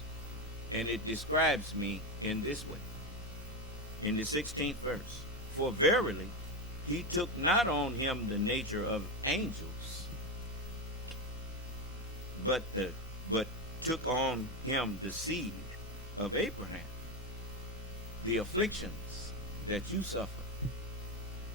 and it describes me in this way. In the 16th verse, for verily, he took not on him the nature of angels, but took on him the seed of Abraham. The afflictions that you suffer,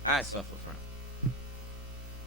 I suffer from.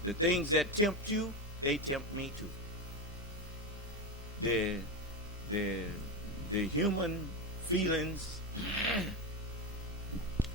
The things that tempt you, they tempt me too. The human feelings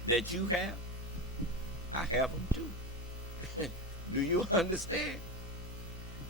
that you have, I have them too. Do you understand?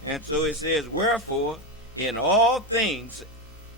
And so it says, wherefore, in all things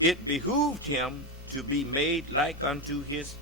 it behooved him to be made like unto his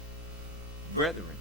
brethren,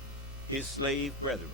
his slave brethren.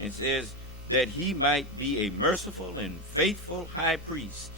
It says that he might be a merciful and faithful high priest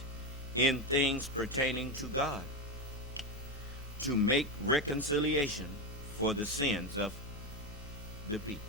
in things pertaining to God, to make reconciliation for the sins of the people.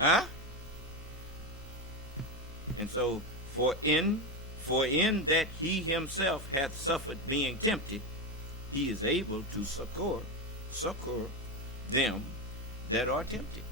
Huh? And so For in that he himself hath suffered being tempted, he is able to succor them that are tempted.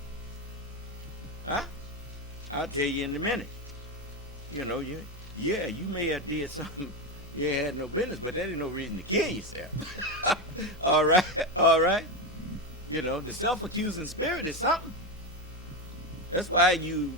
Huh? I'll tell you in a minute. You know, you may have did something you ain't had no business, but that ain't no reason to kill yourself. All right. You know, the self-accusing spirit is something. That's why you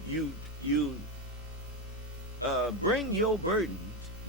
bring your burdened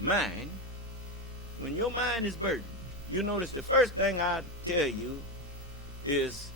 mind. When your mind is burdened, you notice the first thing I tell you is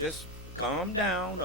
just calm down,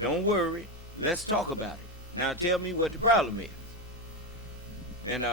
don't worry, let's talk about it. Now tell me what the problem is. And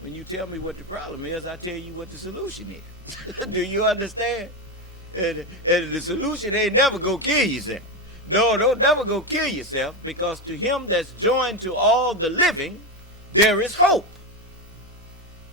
when you tell me what the problem is, I tell you what the solution is. Do you understand? And the solution ain't never go kill yourself. No, don't never go kill yourself, because to him that's joined to all the living, there is hope.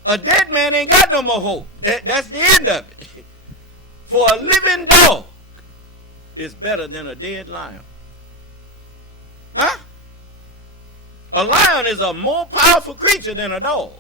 A dead man ain't got no more hope. That's the end of it. For a living dog is better than a dead lion. Huh? A lion is a more powerful creature than a dog.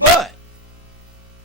But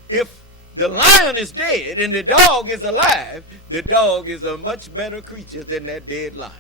if the lion is dead and the dog is alive, the dog is a much better creature than that dead lion.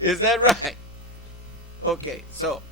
Is that right? Okay, so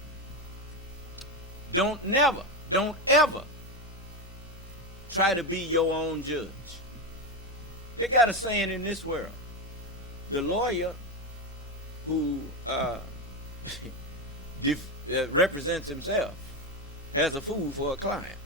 don't ever try to be your own judge. They got a saying in this world: the lawyer who represents himself has a fool for a client.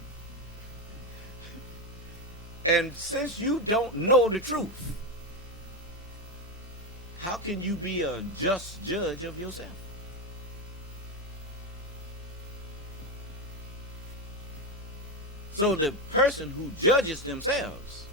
And since you don't know the truth, how can you be a just judge of yourself? So the person who judges themselves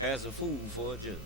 has a fool for a judge.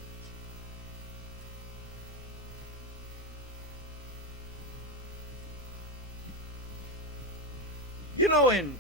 You know, in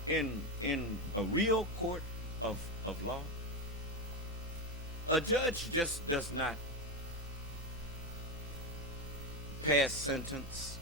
a real court of law, a judge just does not pass sentence.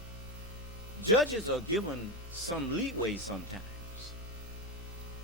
Judges are given some leeway sometimes.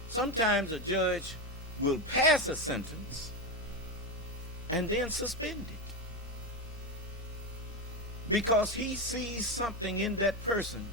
Sometimes a judge will pass a sentence and then suspend it, because he sees something in that person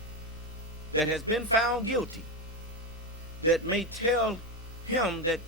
that has been found guilty that may tell him that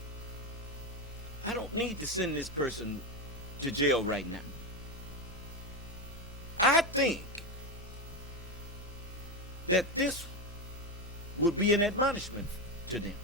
I don't need to send this person to jail right now. I think that this would be an admonishment to them.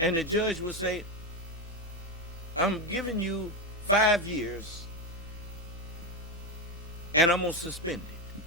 And the judge will say, I'm giving you 5 years and I'm going to suspend it.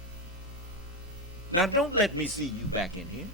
Now don't let me see you back in here.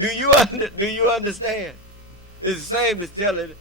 Do you understand? It's the same as telling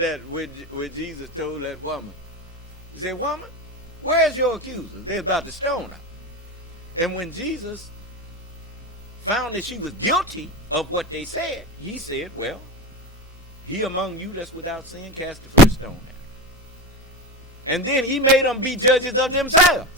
that when Jesus told that woman. He said, woman, where's your accusers? They're about to stone her. And when Jesus found that she was guilty of what they said, he said, well, he among you that's without sin, cast the first stone at her. And then he made them be judges of themselves,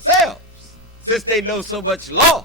since they know so much law.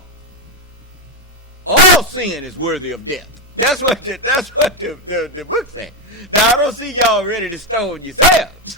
All sin is worthy of death. That's what the book said. Now, I don't see y'all ready to stone yourselves.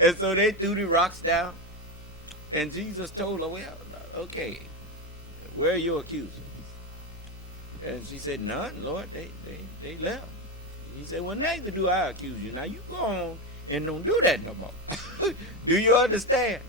And so they threw the rocks down. And Jesus told her, well, okay, where are your accusers? And she said, none, Lord, they left. He said, well, neither do I accuse you. Now, you go on and don't do that no more. Do you understand?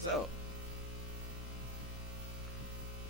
So,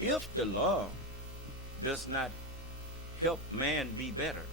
if the law does not help man be better,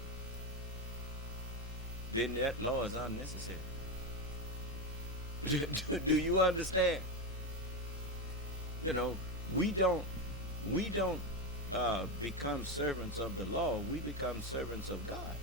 then that law is unnecessary. Do you understand? You know, we don't become servants of the law. We become servants of God.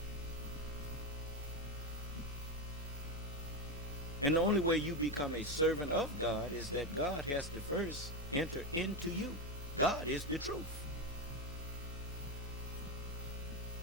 And the only way you become a servant of God is that God has to first enter into you. God is the truth.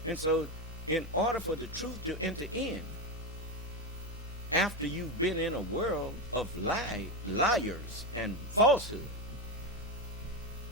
And so, in order for the truth to enter in, after you've been in a world of liars and falsehood.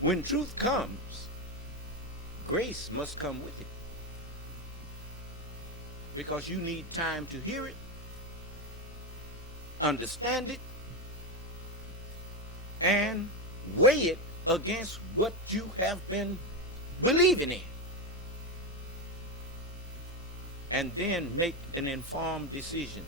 When truth comes, grace must come with it. Because you need time to hear it, understand it, and weigh it against what you have been believing in. And then make an informed decision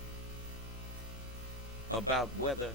about whether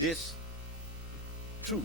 this truth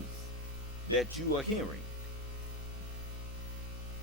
that you are hearing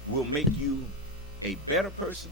will make you a better person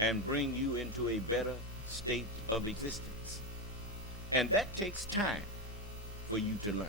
and bring you into a better state of existence. And that takes time for you to learn.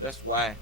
That's why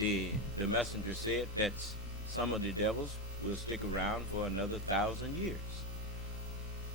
the messenger said that some of the devils will stick around for another 1,000 years.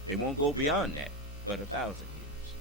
They won't go beyond that, but 1,000 years.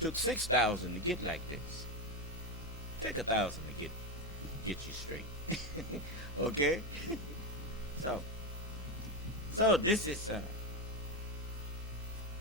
Took 6,000 to get like this. Take 1,000 to get you straight. Okay? So this is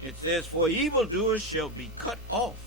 it says, for evildoers shall be cut off,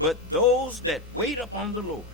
but those that wait upon the Lord.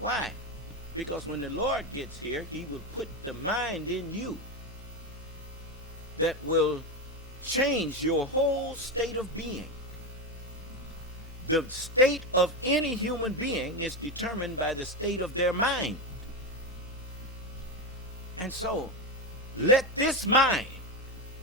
Why? Because when the Lord gets here, he will put the mind in you that will change your whole state of being. The state of any human being is determined by the state of their mind. And so, let this mind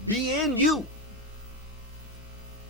be in you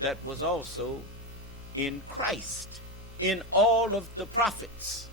that was also in Christ, in all of the prophets.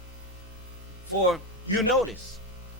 For you notice,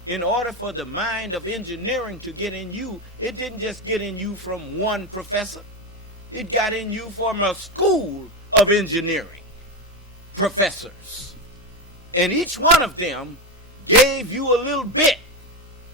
in order for the mind of engineering to get in you, it didn't just get in you from one professor. It got in you from a school of engineering professors. And each one of them gave you a little bit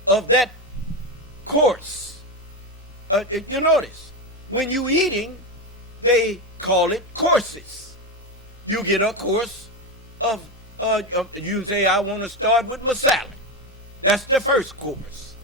of that course. You notice, when you eating, they call it courses. You get a course of, you say, I want to start with my salad. That's the first course.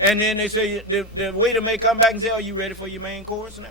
And then they say, the waiter may come back and say, are you ready for your main course now?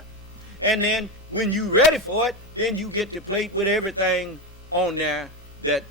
And then when you're ready for it, then you get the plate with everything on there that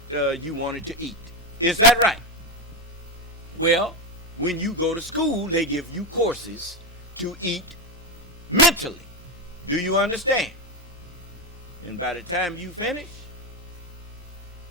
you wanted to eat. Is that right? Well, when you go to school, they give you courses to eat mentally. Do you understand? And by the time you finish,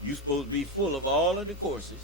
you're supposed to be full of all of the courses.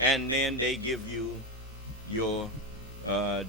And then they give you your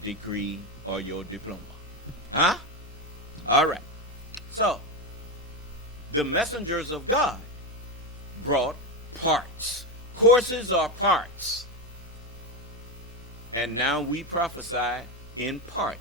degree or your diploma. Huh? All right. So, the messengers of God brought parts. Courses are parts. And now we prophesy in part.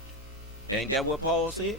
Ain't that what Paul said?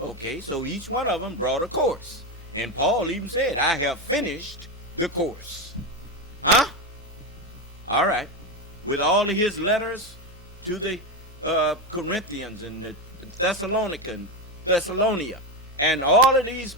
Okay, so each one of them brought a course. And Paul even said, I have finished the course. Huh? All right. With all of his letters to the Corinthians and the Thessalonica, and all of these,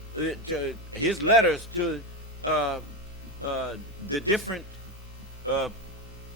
his letters to the different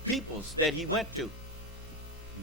peoples that he went to.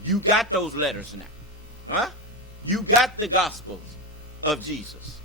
You got those letters now. Huh? You got the Gospels of Jesus.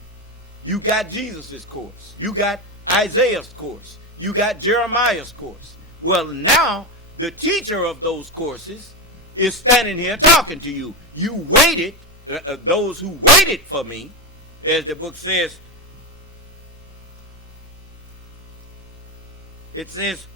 You got Jesus' course. You got Isaiah's course. You got Jeremiah's course. Well, now the teacher of those courses is standing here talking to you. You waited, those who waited for me, as the book says, it says,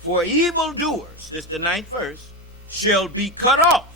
for evildoers, this is the 9th verse, shall be cut off,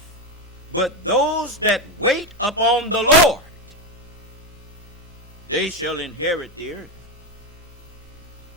but those that wait upon the Lord, they shall inherit the earth.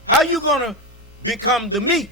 How you going to become the meek?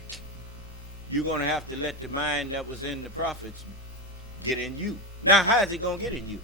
You're going to have to let the mind that was in the prophets get in you. Now, how is it going to get in you?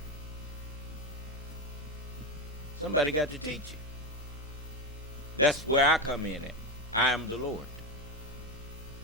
Somebody got to teach you. That's where I come in at. I am the Lord.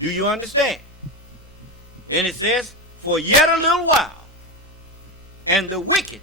Do you understand? And it says, for yet a little while, and the wicked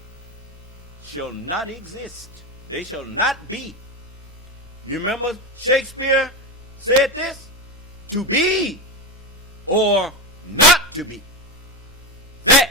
shall not exist. They shall not be. You remember Shakespeare said this? To be or not to be? That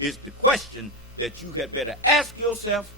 is the question that you had better ask yourself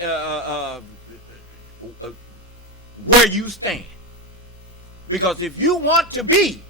where you stand. Because if you want to be,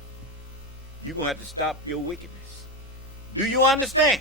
you're going to have to stop your wickedness. Do you understand?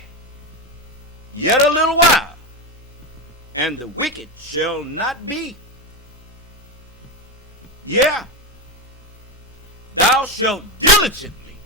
Yet a little while, and the wicked shall not be. Yeah. Thou shalt diligently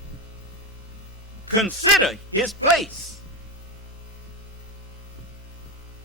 consider his place,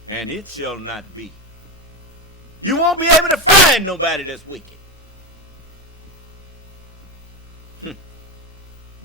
and it shall not be. You won't be able to find nobody that's wicked.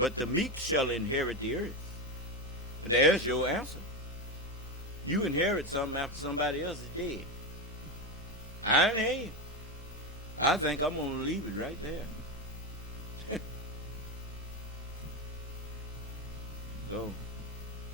But the meek shall inherit the earth. There's your answer. You inherit something after somebody else is dead. I ain't hear you. I think I'm going to leave it right there.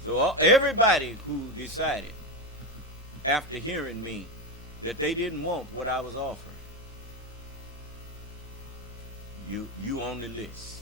So everybody who decided after hearing me that they didn't want what I was offering, you on the list.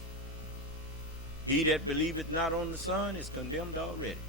He that believeth not on the Son is condemned already,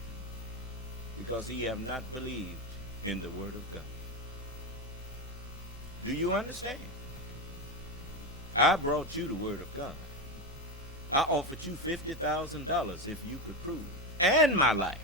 because he have not believed in the word of God. Do you understand? I brought you the word of God. I offered you $50,000 if you could prove, and my life.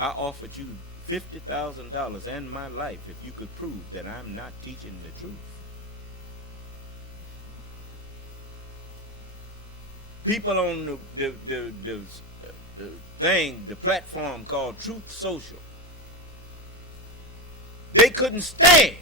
I offered you $50,000 and my life if you could prove that I'm not teaching the truth. People on the thing, the platform called Truth Social, they couldn't stand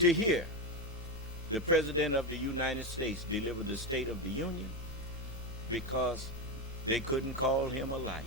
to hear the President of the United States deliver the State of the Union because they couldn't call him a liar.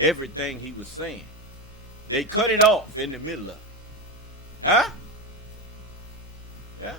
Everything he was saying, they cut it off in the middle of it. Huh? Yeah.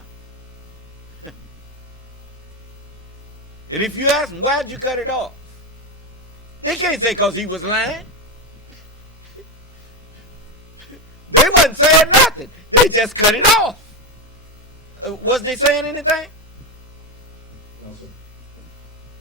And if you ask them, why'd you cut it off? They can't say because he was lying. They wasn't saying nothing. They just cut it off. Was they saying anything? No, sir.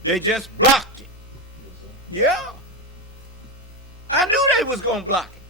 They just blocked it. Yes, sir. Yeah. I knew they was going to block it.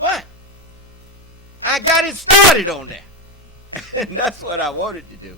But I got it started on that. And that's what I wanted to do.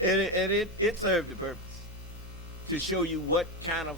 And it served the purpose to show you what kind of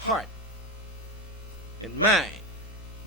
heart and mind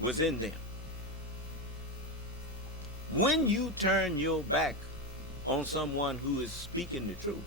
was in them. When you turn your back on someone who is speaking the truth,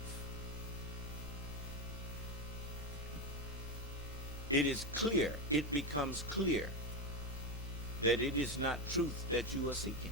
it is clear, it becomes clear that it is not truth that you are seeking.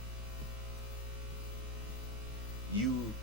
You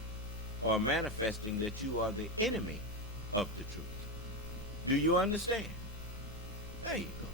are manifesting that you are the enemy of the truth. Do you understand? There you go.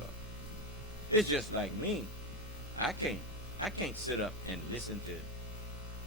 So, it's just like me. I can't sit up and listen to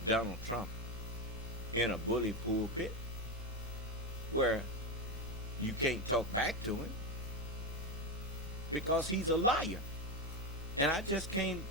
Donald Trump in a bully pulpit where you can't talk back to him because he's a liar. And I just can't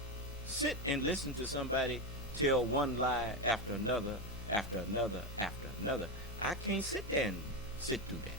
sit and listen to somebody tell one lie after another, after another, after another. I can't sit there and sit through that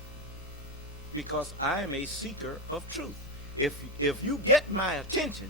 because I am a seeker of truth. If you get my attention,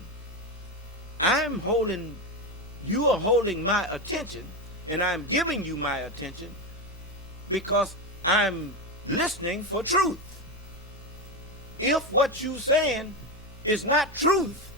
you are holding my attention, and I'm giving you my attention because I'm listening for truth. If what you're saying is not truth,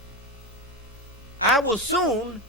I will soon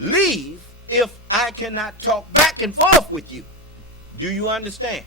leave if I cannot talk back and forth with you. Do you understand?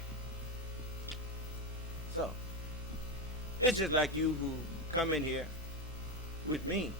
So, it's just like you who come in here with me.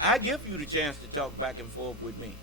I give you the chance to talk back and forth with me.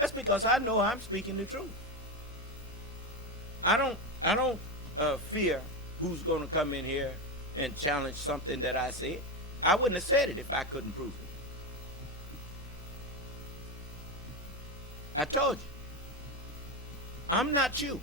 That's because I know I'm speaking the truth. I don't fear who's going to come in here and challenge something that I said. I wouldn't have said it if I couldn't prove it. I told you. I'm not you.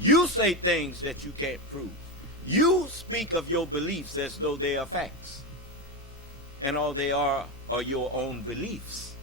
You say things that you can't prove. You speak of your beliefs as though they are facts. And all they are your own beliefs.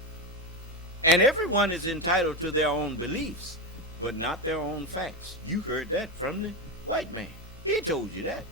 And everyone is entitled to their own beliefs, but not their own facts. You heard that from the white man. He told you that.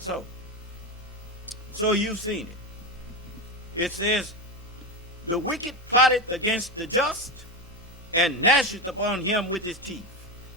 So you've seen it. It says, the wicked plotteth against the just, and gnasheth upon him with his teeth.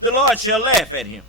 The Lord shall laugh at him,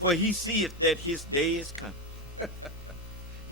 for he seeth that his day is come.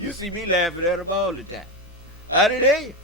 You see me laughing at him all the time. I did hear you.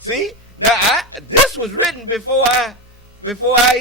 See? Now, this was written before I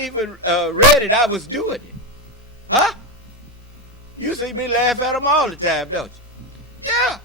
even read it. I was doing it. Huh? You see me laugh at him all the time, don't you? Yeah.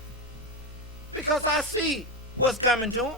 Because I see what's coming to him.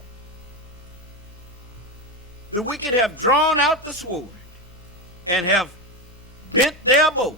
The wicked have drawn out the sword and have bent their bow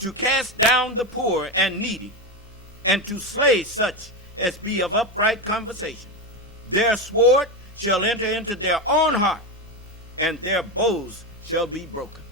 to cast down the poor and needy, and to slay such as be of upright conversation. Their sword shall enter into their own heart, and their bows shall be broken.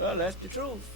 Well, that's the truth.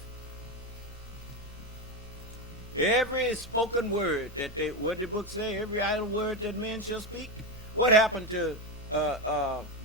Every spoken word that what did the book say? Every idle word that men shall speak. What happened to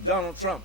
Donald Trump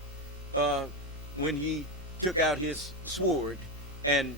when he took out his sword and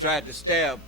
tried to stab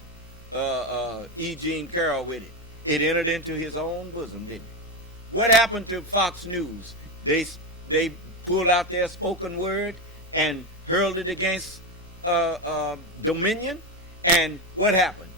E. Jean Carroll with it? It entered into his own bosom, didn't it? What happened to Fox News? They pulled out their spoken word and hurled it against Dominion. And what happened?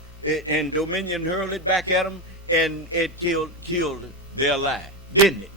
And Dominion hurled it back at them, and it killed their lie, didn't it?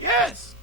Yes.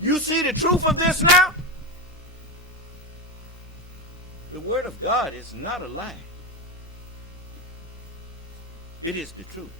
You see the truth of this now? The word of God is not a lie. It is the truth.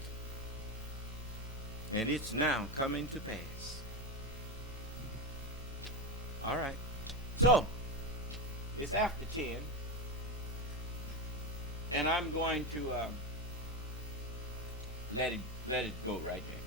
And it's now coming to pass. All right. So, it's after 10. And I'm going to let it go right there.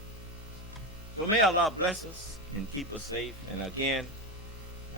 So may Allah bless us and keep us safe. And again,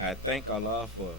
I thank Allah for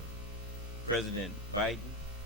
President Biden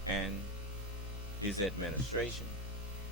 and his administration.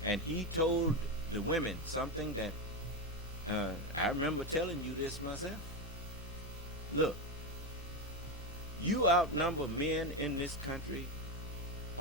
And he told the women something that I remember telling you this myself. Look, you outnumber men in this country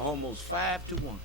almost 5 to 1.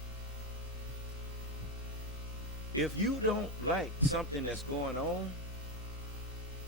If you don't like something that's going on,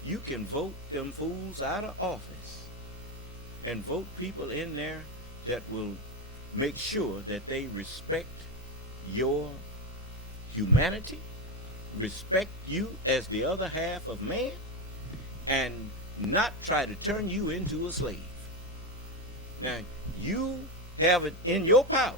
you can vote them fools out of office and vote people in there that will make sure that they respect your humanity, respect you as the other half of man, and not try to turn you into a slave. Now, you have it in your power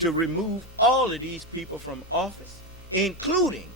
to remove all of these people from office, including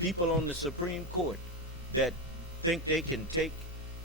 people on the Supreme Court that think they can take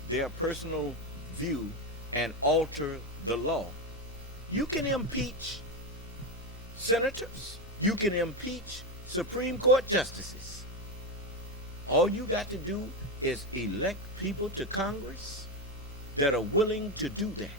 their personal view and alter the law. You can impeach senators. You can impeach Supreme Court justices. All you got to do is elect people to Congress that are willing to do that.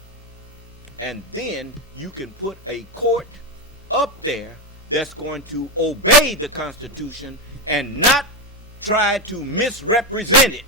And then you can put a court up there that's going to obey the Constitution and not try to misrepresent it.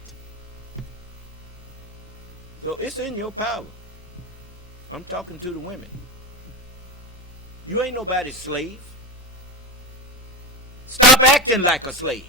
So it's in your power. I'm talking to the women. You ain't nobody's slave. Stop acting like a slave.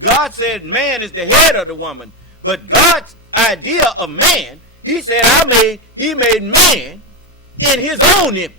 God said man is the head of the woman, but God's idea of man, he said he made man in his own image.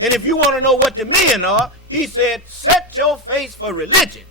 And if you want to know what the men are, he said, set your face for religion,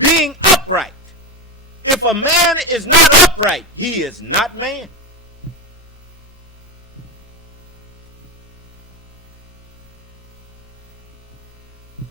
being upright. If a man is not upright, he is not man.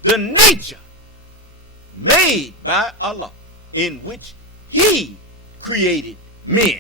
The nature made by Allah, in which he created men.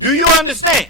Do you understand?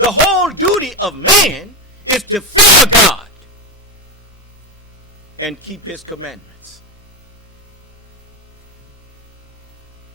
The whole duty of man is to fear God and keep his commandments.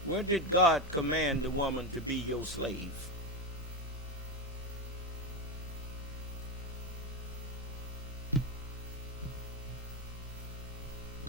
Where did God command the woman to be your slave?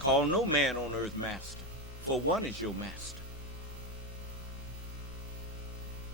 Call no man on earth master, for one is your master.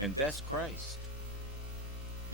And that's Christ.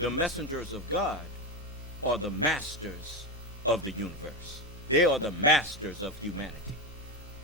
The messengers of God are the masters of the universe. They are the masters of humanity.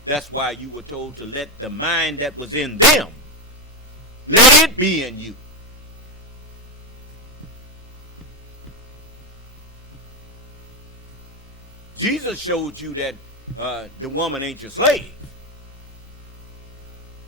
That's why you were told to let the mind that was in them, let it be in you. Jesus showed you that the woman ain't your slave.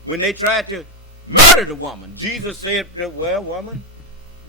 When they tried to murder the woman, Jesus said, well, woman,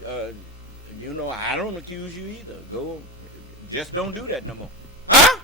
I don't accuse you either. Go, just don't do that no more. Huh?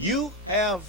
You have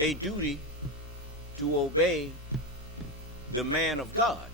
a duty to obey the man of God.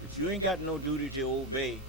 But you ain't got no duty to obey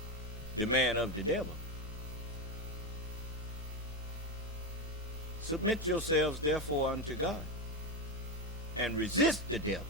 the man of the devil. Submit yourselves therefore unto God, and resist the devil,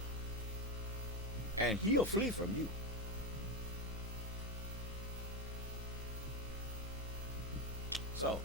and he'll flee from you. So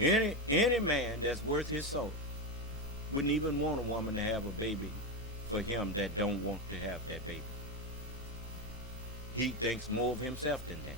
any man that's worth his salt wouldn't even want a woman to have a baby for him that don't want to have that baby. He thinks more of himself than that.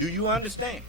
Do you understand?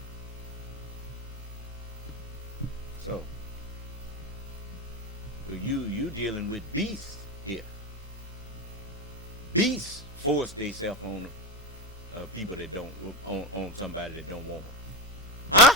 So you dealing with beasts here. Beasts force themselves on people that don't on somebody that don't want them. Huh?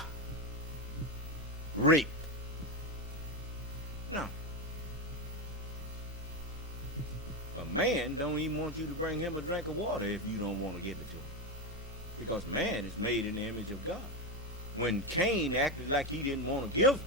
Rape. No. A man don't even want you to bring him a drink of water if you don't want to give it to him. Because man is made in the image of God. When Cain acted like he didn't want to give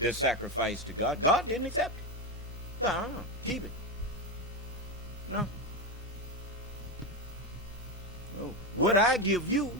the sacrifice to God, God didn't accept it. Keep it. No. What I give you,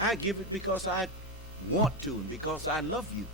I give it because I want to and because I love you.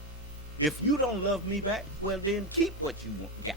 If you don't love me back, well then keep what you got.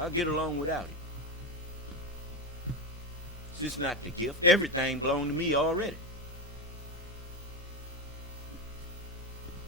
I'll get along without it. It's just not the gift. Everything belongs to me already.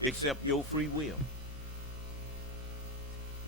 Except your free will.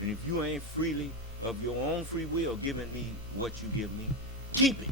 And if you ain't freely of your own free will giving me what you give me, keep it.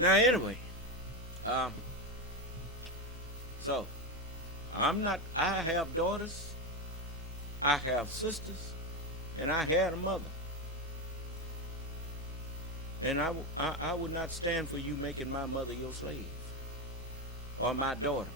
Now anyway, so I have daughters, I have sisters, and I had a mother. And I would not stand for you making my mother your slave, or my daughter,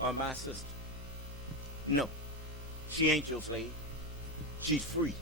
or my sister. No, she ain't your slave. She's free.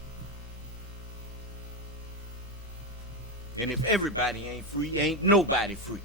And if everybody ain't free, ain't nobody free.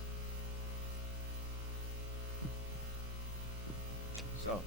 So,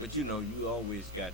but you always got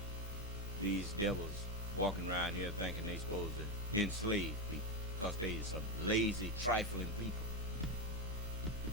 these devils walking around here thinking they supposed to enslave people because they some lazy, trifling people.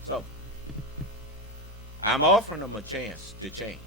So, I'm offering them a chance to change.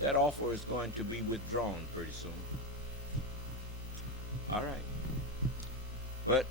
That offer is going to be withdrawn pretty soon. All right. But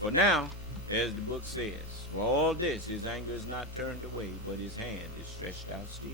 for now, as the book says, for all this, his anger is not turned away, but his hand is stretched out still.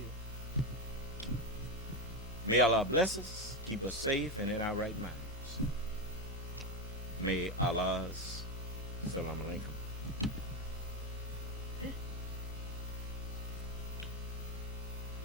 May Allah bless us, keep us safe and in our right minds. May Allah's Salam Alaikum.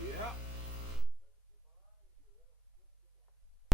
Yeah.